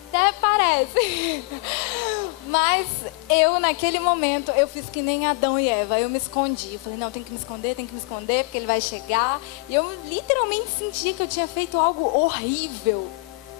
Até parece. Mas eu, naquele momento, eu fiz que nem Adão e Eva. Eu me escondi. Eu falei, não, tem que me esconder, porque ele vai chegar. E eu literalmente senti que eu tinha feito algo horrível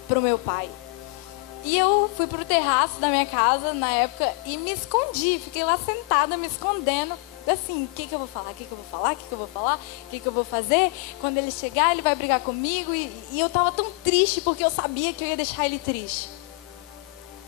pro meu pai. E eu fui pro terraço da minha casa, na época, e me escondi. Fiquei lá sentada, me escondendo. Assim, o que eu vou falar? O que eu vou falar? O que eu vou falar? O que eu vou fazer? Quando ele chegar, ele vai brigar comigo. E eu tava tão triste, porque eu sabia que eu ia deixar ele triste.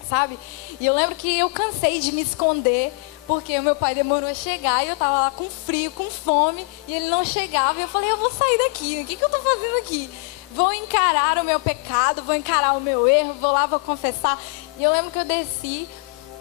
Sabe? E eu lembro que eu cansei de me esconder, porque o meu pai demorou a chegar e eu tava lá com frio, com fome, e ele não chegava. E eu falei, eu vou sair daqui, o que eu tô fazendo aqui? Vou encarar o meu pecado, vou encarar o meu erro, vou lá, vou confessar. E eu lembro que eu desci,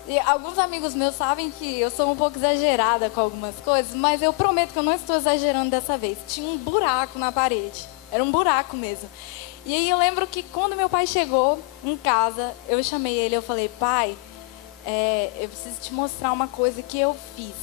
e alguns amigos meus sabem que eu sou um pouco exagerada com algumas coisas, mas eu prometo que eu não estou exagerando dessa vez. Tinha um buraco na parede, era um buraco mesmo. E aí eu lembro que quando meu pai chegou em casa, eu chamei ele, eu falei, pai, eu preciso te mostrar uma coisa que eu fiz.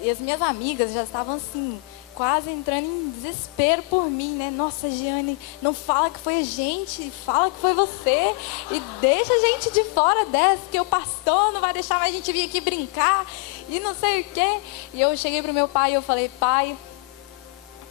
E as minhas amigas já estavam assim, quase entrando em desespero por mim, né? Nossa, Giane, não fala que foi a gente, fala que foi você. E deixa a gente de fora dessa, que o pastor não vai deixar mais a gente vir aqui brincar. E não sei o quê. E eu cheguei pro meu pai e eu falei, pai,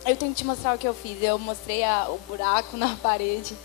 eu tenho que te mostrar o que eu fiz. Eu mostrei o buraco na parede.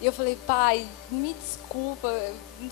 E eu falei, pai, me desculpa,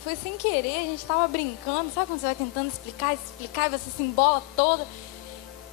foi sem querer, a gente estava brincando. Sabe quando você vai tentando explicar e você se embola toda?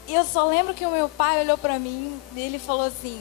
E eu só lembro que o meu pai olhou pra mim e ele falou assim,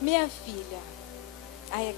minha filha. Aí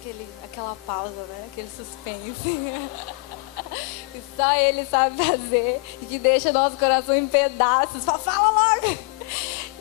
aquela pausa, né? Aquele suspense. Que só ele sabe fazer e que deixa nosso coração em pedaços. Fala logo!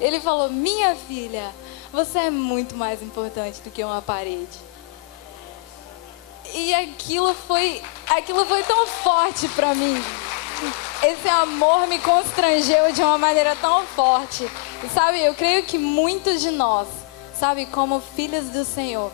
Ele falou, minha filha, você é muito mais importante do que uma parede. E aquilo foi tão forte pra mim. Esse amor me constrangeu de uma maneira tão forte. E sabe, eu creio que muitos de nós, sabe, como filhos do Senhor,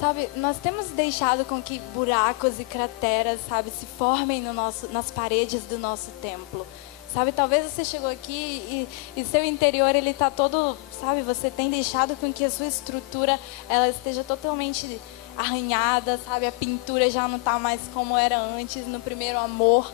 sabe, nós temos deixado com que buracos e crateras, sabe, se formem nas paredes do nosso templo. Sabe, talvez você chegou aqui e seu interior, ele tá todo, sabe, você tem deixado com que a sua estrutura, ela esteja totalmente arranhada, sabe, a pintura já não tá mais como era antes, no primeiro amor.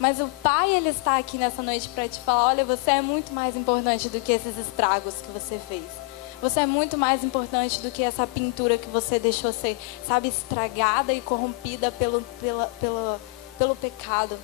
Mas o Pai, ele está aqui nessa noite para te falar, olha, você é muito mais importante do que esses estragos que você fez. Você é muito mais importante do que essa pintura que você deixou ser, sabe, estragada e corrompida pelo pecado.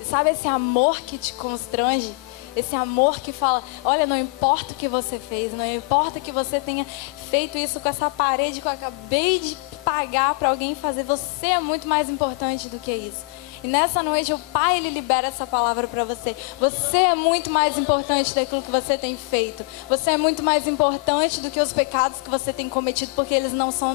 E sabe esse amor que te constrange? Esse amor que fala, olha, não importa o que você fez, não importa que você tenha feito isso com essa parede que eu acabei de pagar para alguém fazer, você é muito mais importante do que isso. E nessa noite o Pai, ele libera essa palavra para você. Você é muito mais importante daquilo que você tem feito. Você é muito mais importante do que os pecados que você tem cometido, porque eles não são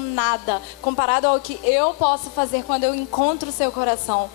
nada comparado ao que eu posso fazer quando eu encontro o seu coração.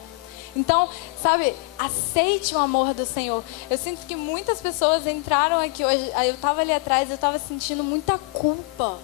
Então, sabe, aceite o amor do Senhor. Eu sinto que muitas pessoas entraram aqui hoje, eu estava ali atrás, eu estava sentindo muita culpa.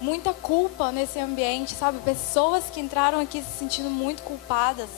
Muita culpa nesse ambiente, sabe? Pessoas que entraram aqui se sentindo muito culpadas.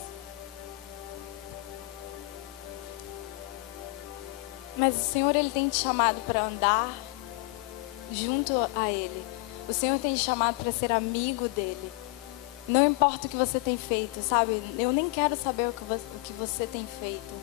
Mas o Senhor, ele tem te chamado para andar junto a Ele. O Senhor tem te chamado para ser amigo dEle. Não importa o que você tem feito, sabe? Eu nem quero saber o que você tem feito.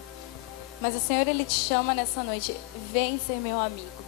Mas o Senhor, ele te chama nessa noite. Vem ser meu amigo.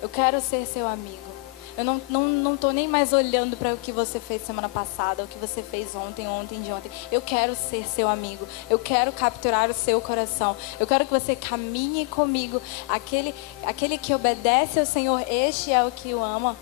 Eu quero ser seu amigo. Eu não tô nem mais olhando para o que você fez semana passada, o que você fez ontem de ontem. Eu quero ser seu amigo. Eu quero capturar o seu coração. Eu quero que você caminhe comigo. Aquele que obedece ao Senhor, este é o que o ama.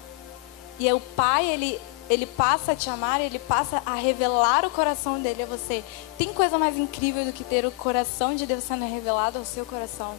E o Pai, ele passa a te amar, ele passa a revelar o coração dele a você. Tem coisa mais incrível do que ter o coração de Deus sendo revelado ao seu coração?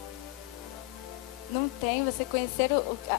Não tem, você conhecer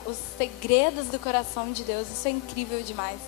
os segredos do coração de Deus, isso é incrível demais.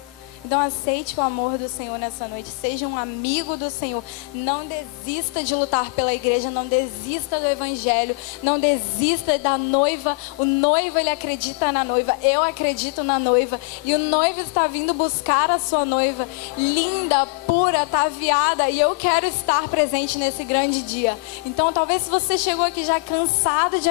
Então aceite o amor do Senhor nessa noite, seja um amigo do Senhor. Não desista de lutar pela igreja, não desista do evangelho, não desista da noiva. O noivo, ele acredita na noiva, eu acredito na noiva. E o noivo está vindo buscar a sua noiva, linda, pura, ataviada. E eu quero estar presente nesse grande dia. Então talvez se você chegou aqui já cansado de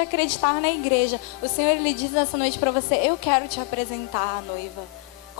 acreditar na igreja, o Senhor, ele diz nessa noite para você, eu quero te apresentar a noiva.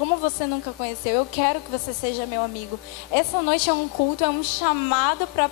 como você nunca conheceu. Eu quero que você seja meu amigo. Essa noite é um culto, é um chamado para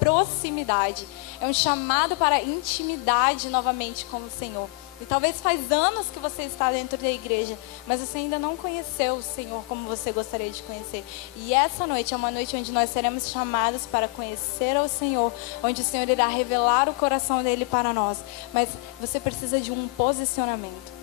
proximidade. É um chamado para intimidade novamente com o Senhor. E talvez faz anos que você está dentro da igreja, mas você ainda não conheceu o Senhor como você gostaria de conhecer. E essa noite é uma noite onde nós seremos chamados para conhecer ao Senhor, onde o Senhor irá revelar o coração dele para nós. Mas você precisa de um posicionamento.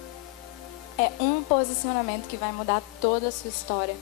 É um posicionamento que vai mudar toda a sua história.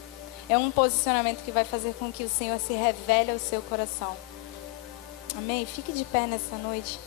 É um posicionamento que vai fazer com que o Senhor se revele ao seu coração. Amém? Fique de pé nessa noite.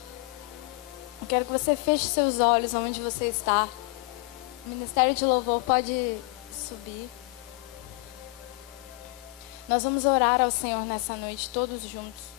Eu quero que você feche seus olhos onde você está. O Ministério de Louvor pode subir. Nós vamos orar ao Senhor nessa noite, todos juntos.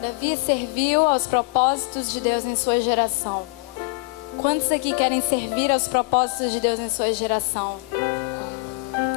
Davi serviu aos propósitos de Deus em sua geração. Quantos aqui querem servir aos propósitos de Deus em sua geração?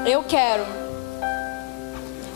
Eu quero.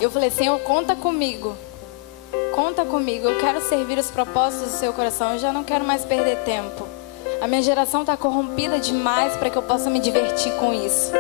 Eu falei, Senhor, conta comigo. Conta comigo. Eu quero servir os propósitos do seu coração. Eu já não quero mais perder tempo. A minha geração está corrompida demais para que eu possa me divertir com isso.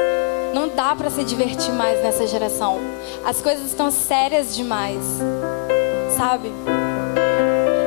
Não dá para se divertir mais nessa geração. As coisas estão sérias demais. Sabe?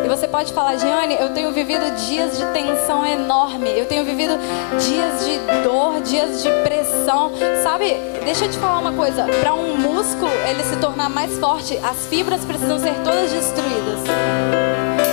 E você pode falar, Giane, eu tenho vivido dias de tensão enorme. Eu tenho vivido dias de dor, dias de pressão. Sabe, deixa eu te falar uma coisa. Para um músculo ele se tornar mais forte, as fibras precisam ser todas destruídas.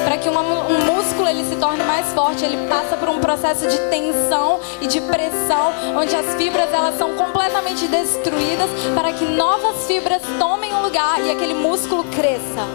Para que um músculo ele se torne mais forte, ele passa por um processo de tensão e de pressão, onde as fibras elas são completamente destruídas para que novas fibras tomem o lugar e aquele músculo cresça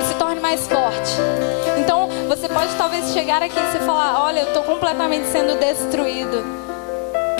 e se torne mais forte. Então, você pode talvez chegar aqui e se falar, olha, eu estou completamente sendo destruído.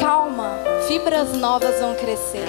Calma, fibras novas vão crescer.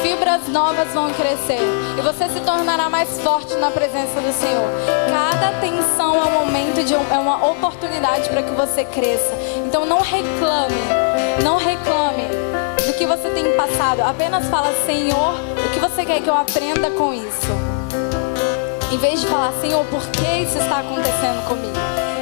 Fibras novas vão crescer. E você se tornará mais forte na presença do Senhor. Cada tensão é um momento, é uma oportunidade para que você cresça. Então não reclame do que você tem passado. Apenas fala, Senhor, o que você quer que eu aprenda com isso? Em vez de falar, Senhor, por que isso está acontecendo comigo?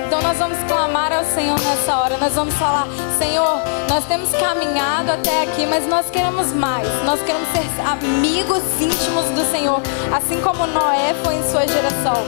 Então nós vamos clamar ao Senhor nessa hora. Nós vamos falar, Senhor, nós temos caminhado até aqui, mas nós queremos mais. Nós queremos ser amigos íntimos do Senhor, assim como Noé foi em sua geração.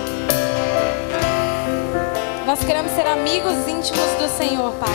Nós queremos ser amigos íntimos do Senhor, Pai.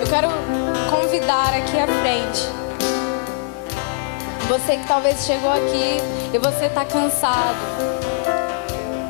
Eu quero convidar aqui à frente você que talvez chegou aqui e você está cansado.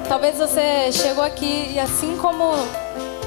Talvez você chegou aqui e assim como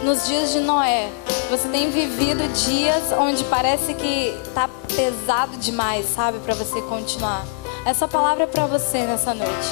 nos dias de Noé, você tem vivido dias onde parece que está pesado demais, sabe, para você continuar. Essa palavra é para você nessa noite.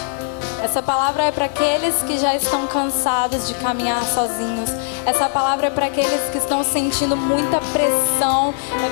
Essa palavra é para aqueles que já estão cansados de caminhar sozinhos. Essa palavra é para aqueles que estão sentindo muita pressão. É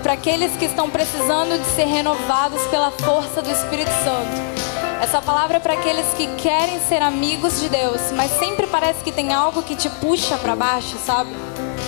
para aqueles que estão precisando de ser renovados pela força do Espírito Santo. Essa palavra é para aqueles que querem ser amigos de Deus, mas sempre parece que tem algo que te puxa para baixo, sabe?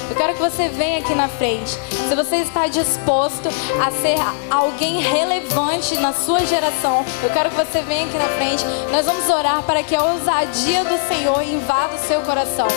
Eu quero que você venha aqui na frente. Se você está disposto a ser alguém relevante na sua geração, eu quero que você venha aqui na frente. Nós vamos orar para que a ousadia do Senhor invada o seu coração.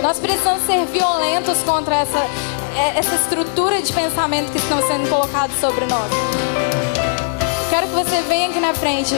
Nós precisamos ser violentos contra essa estrutura de pensamento que estão sendo colocados sobre nós. Eu quero que você venha aqui na frente.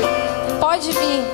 Pode vir.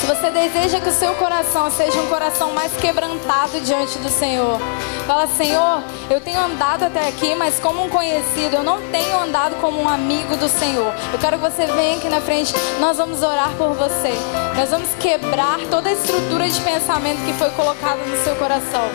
Se você deseja que o seu coração seja um coração mais quebrantado diante do Senhor, fala, Senhor, eu tenho andado até aqui, mas como um conhecido, eu não tenho andado como um amigo do Senhor. Eu quero que você venha aqui na frente, nós vamos orar por você. Nós vamos quebrar toda a estrutura de pensamento que foi colocada no seu coração.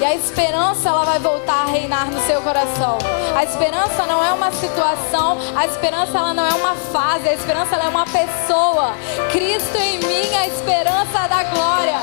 E a esperança, ela vai voltar a reinar no seu coração. A esperança não é uma situação, a esperança ela não é uma fase, a esperança ela é uma pessoa. Cristo em mim, a esperança da glória.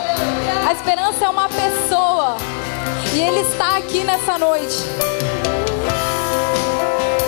A esperança é uma pessoa. E Ele está aqui nessa noite.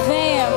Venha.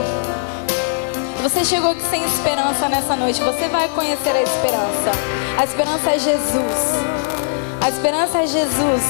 Você chegou aqui sem esperança nessa noite, você vai conhecer a esperança. A esperança é Jesus. A esperança é Jesus.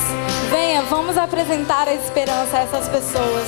Venha, vamos apresentar a esperança a essas pessoas.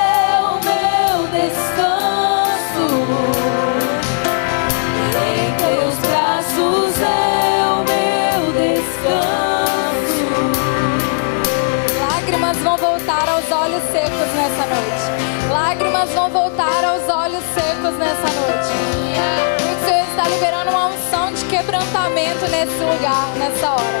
nessa hora.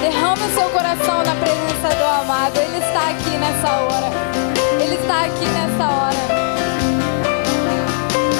Derrame o seu coração na presença do amado. Ele está aqui nessa hora. Ele está aqui nessa hora.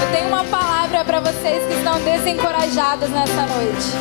Eu tenho uma palavra para vocês que estão desencorajados nessa noite.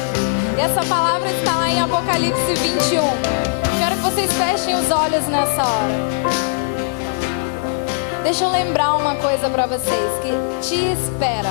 E essa palavra está lá em Apocalipse 21. Quero que vocês fechem os olhos nessa hora. Deixa eu lembrar uma coisa para vocês, que te espera.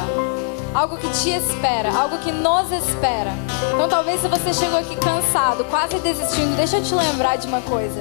Algo que te espera, algo que nos espera. Então talvez se você chegou aqui cansado, quase desistindo, deixa eu te lembrar de uma coisa.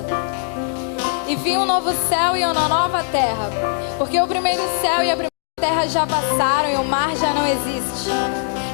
E vi um novo céu e uma nova terra. Porque o primeiro céu e a primeira terra já passaram e o mar já não existe.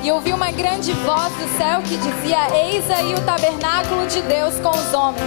E ouvi uma grande voz do céu que dizia: eis aí o tabernáculo de Deus com os homens.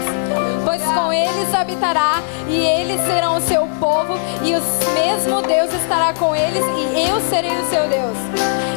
Pois com eles habitará, e eles serão o seu povo, e o mesmo Deus estará com eles, e eu serei o seu Deus.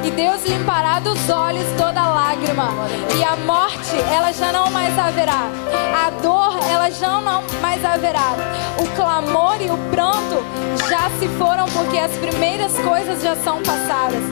E Deus limpará dos olhos toda lágrima, e a morte, ela já não mais haverá. A dor, ela já não mais haverá. O clamor e o pranto já se foram, porque as primeiras coisas já são passadas.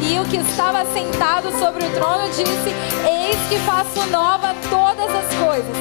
E o que estava sentado sobre o trono disse: eis que faço nova todas as coisas.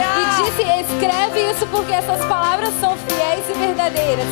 E disse: escreve isso, porque essas palavras são fiéis e verdadeiras.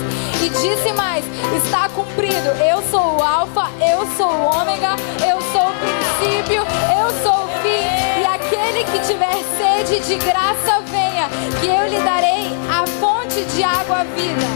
E disse mais: está cumprido. Eu sou o Alfa, eu sou o Ômega, eu sou o princípio, eu sou o fim. E aquele que tiver sede, de graça venha, que eu lhe darei a fonte de água viva.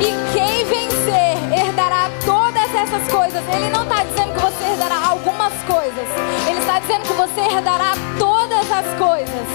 E quem vencer herdará todas essas coisas. Ele não está dizendo que você herdará algumas coisas. Ele está dizendo que você herdará todas as coisas.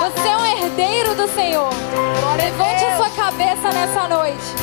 Você é um herdeiro do Senhor. Levante a sua cabeça nessa noite.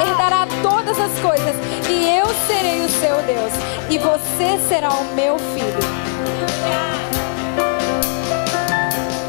Herdará todas as coisas. E eu serei o seu Deus. E você será o meu filho.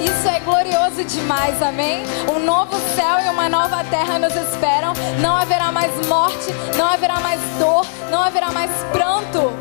Isso é glorioso demais, amém? Um novo céu e uma nova terra nos esperam. Não haverá mais morte, não haverá mais dor, não haverá mais pranto.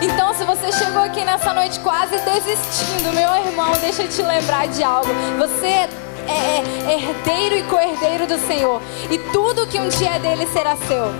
Então, se você chegou aqui nessa noite quase desistindo, meu irmão, deixa eu te lembrar de algo. Você é herdeiro e co-herdeiro do Senhor. E tudo que um dia é dele será seu.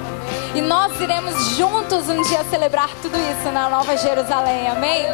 E nós iremos juntos um dia celebrar tudo isso na Nova Jerusalém, amém?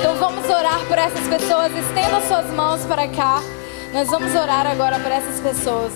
Então vamos orar por essas pessoas. Estenda suas mãos para cá. Nós vamos orar agora por essas pessoas.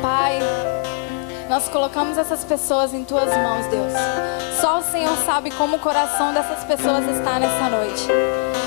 Pai, nós colocamos essas pessoas em tuas mãos, Deus. Só o Senhor sabe como o coração dessas pessoas está nessa noite.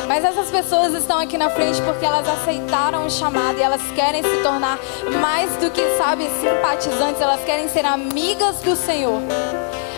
Mas essas pessoas estão aqui na frente porque elas aceitaram o chamado e elas querem se tornar mais do que, sabe, simpatizantes. Elas querem ser amigas do Senhor.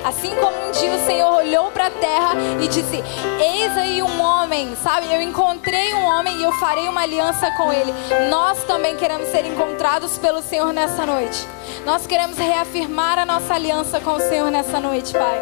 Assim como um dia o Senhor olhou para a terra e disse: eis aí um homem, sabe? Eu encontrei um homem e eu farei uma aliança com ele. Nós também queremos ser encontrados pelo Senhor nessa noite. Nós queremos reafirmar a nossa aliança com o Senhor nessa noite, Pai.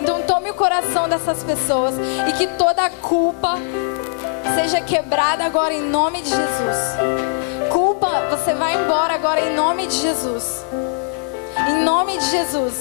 Então tome o coração dessas pessoas e que toda a culpa seja quebrada agora em nome de Jesus. Culpa, você vai embora agora em nome de Jesus. Em nome de Jesus.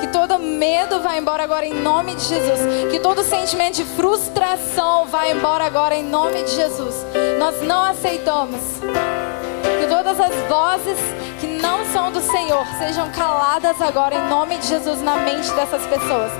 Que todo medo vá embora agora em nome de Jesus. Que todo sentimento de frustração vá embora agora em nome de Jesus. Nós não aceitamos. Que todas as vozes que não são do Senhor sejam caladas agora em nome de Jesus na mente dessas pessoas.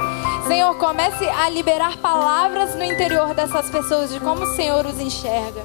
Senhor, comece a liberar palavras no interior dessas pessoas de como o Senhor os enxerga.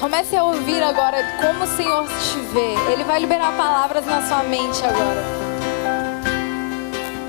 Comece a ouvir agora como o Senhor te vê. Ele vai liberar palavras na sua mente agora.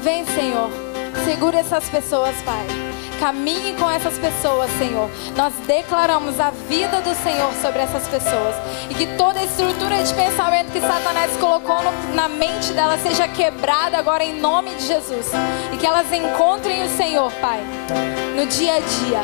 Vem, Senhor. Segura essas pessoas, Pai. Caminhe com essas pessoas, Senhor. Nós declaramos a vida do Senhor sobre essas pessoas. E que toda estrutura de pensamento que Satanás colocou na mente delas seja quebrada agora em nome de Jesus. E que elas encontrem o Senhor, Pai, no dia a dia.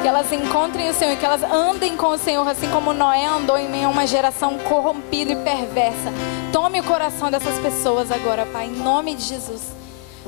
Que elas encontrem o Senhor, que elas andem com o Senhor, assim como Noé andou em meio a uma geração corrompida e perversa. Tome o coração dessas pessoas agora, Pai, em nome de Jesus.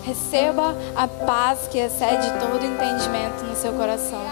Receba a paz que excede todo entendimento no seu coração.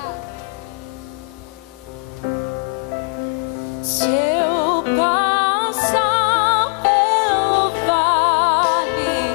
Se eu passar pelo vale,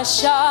achar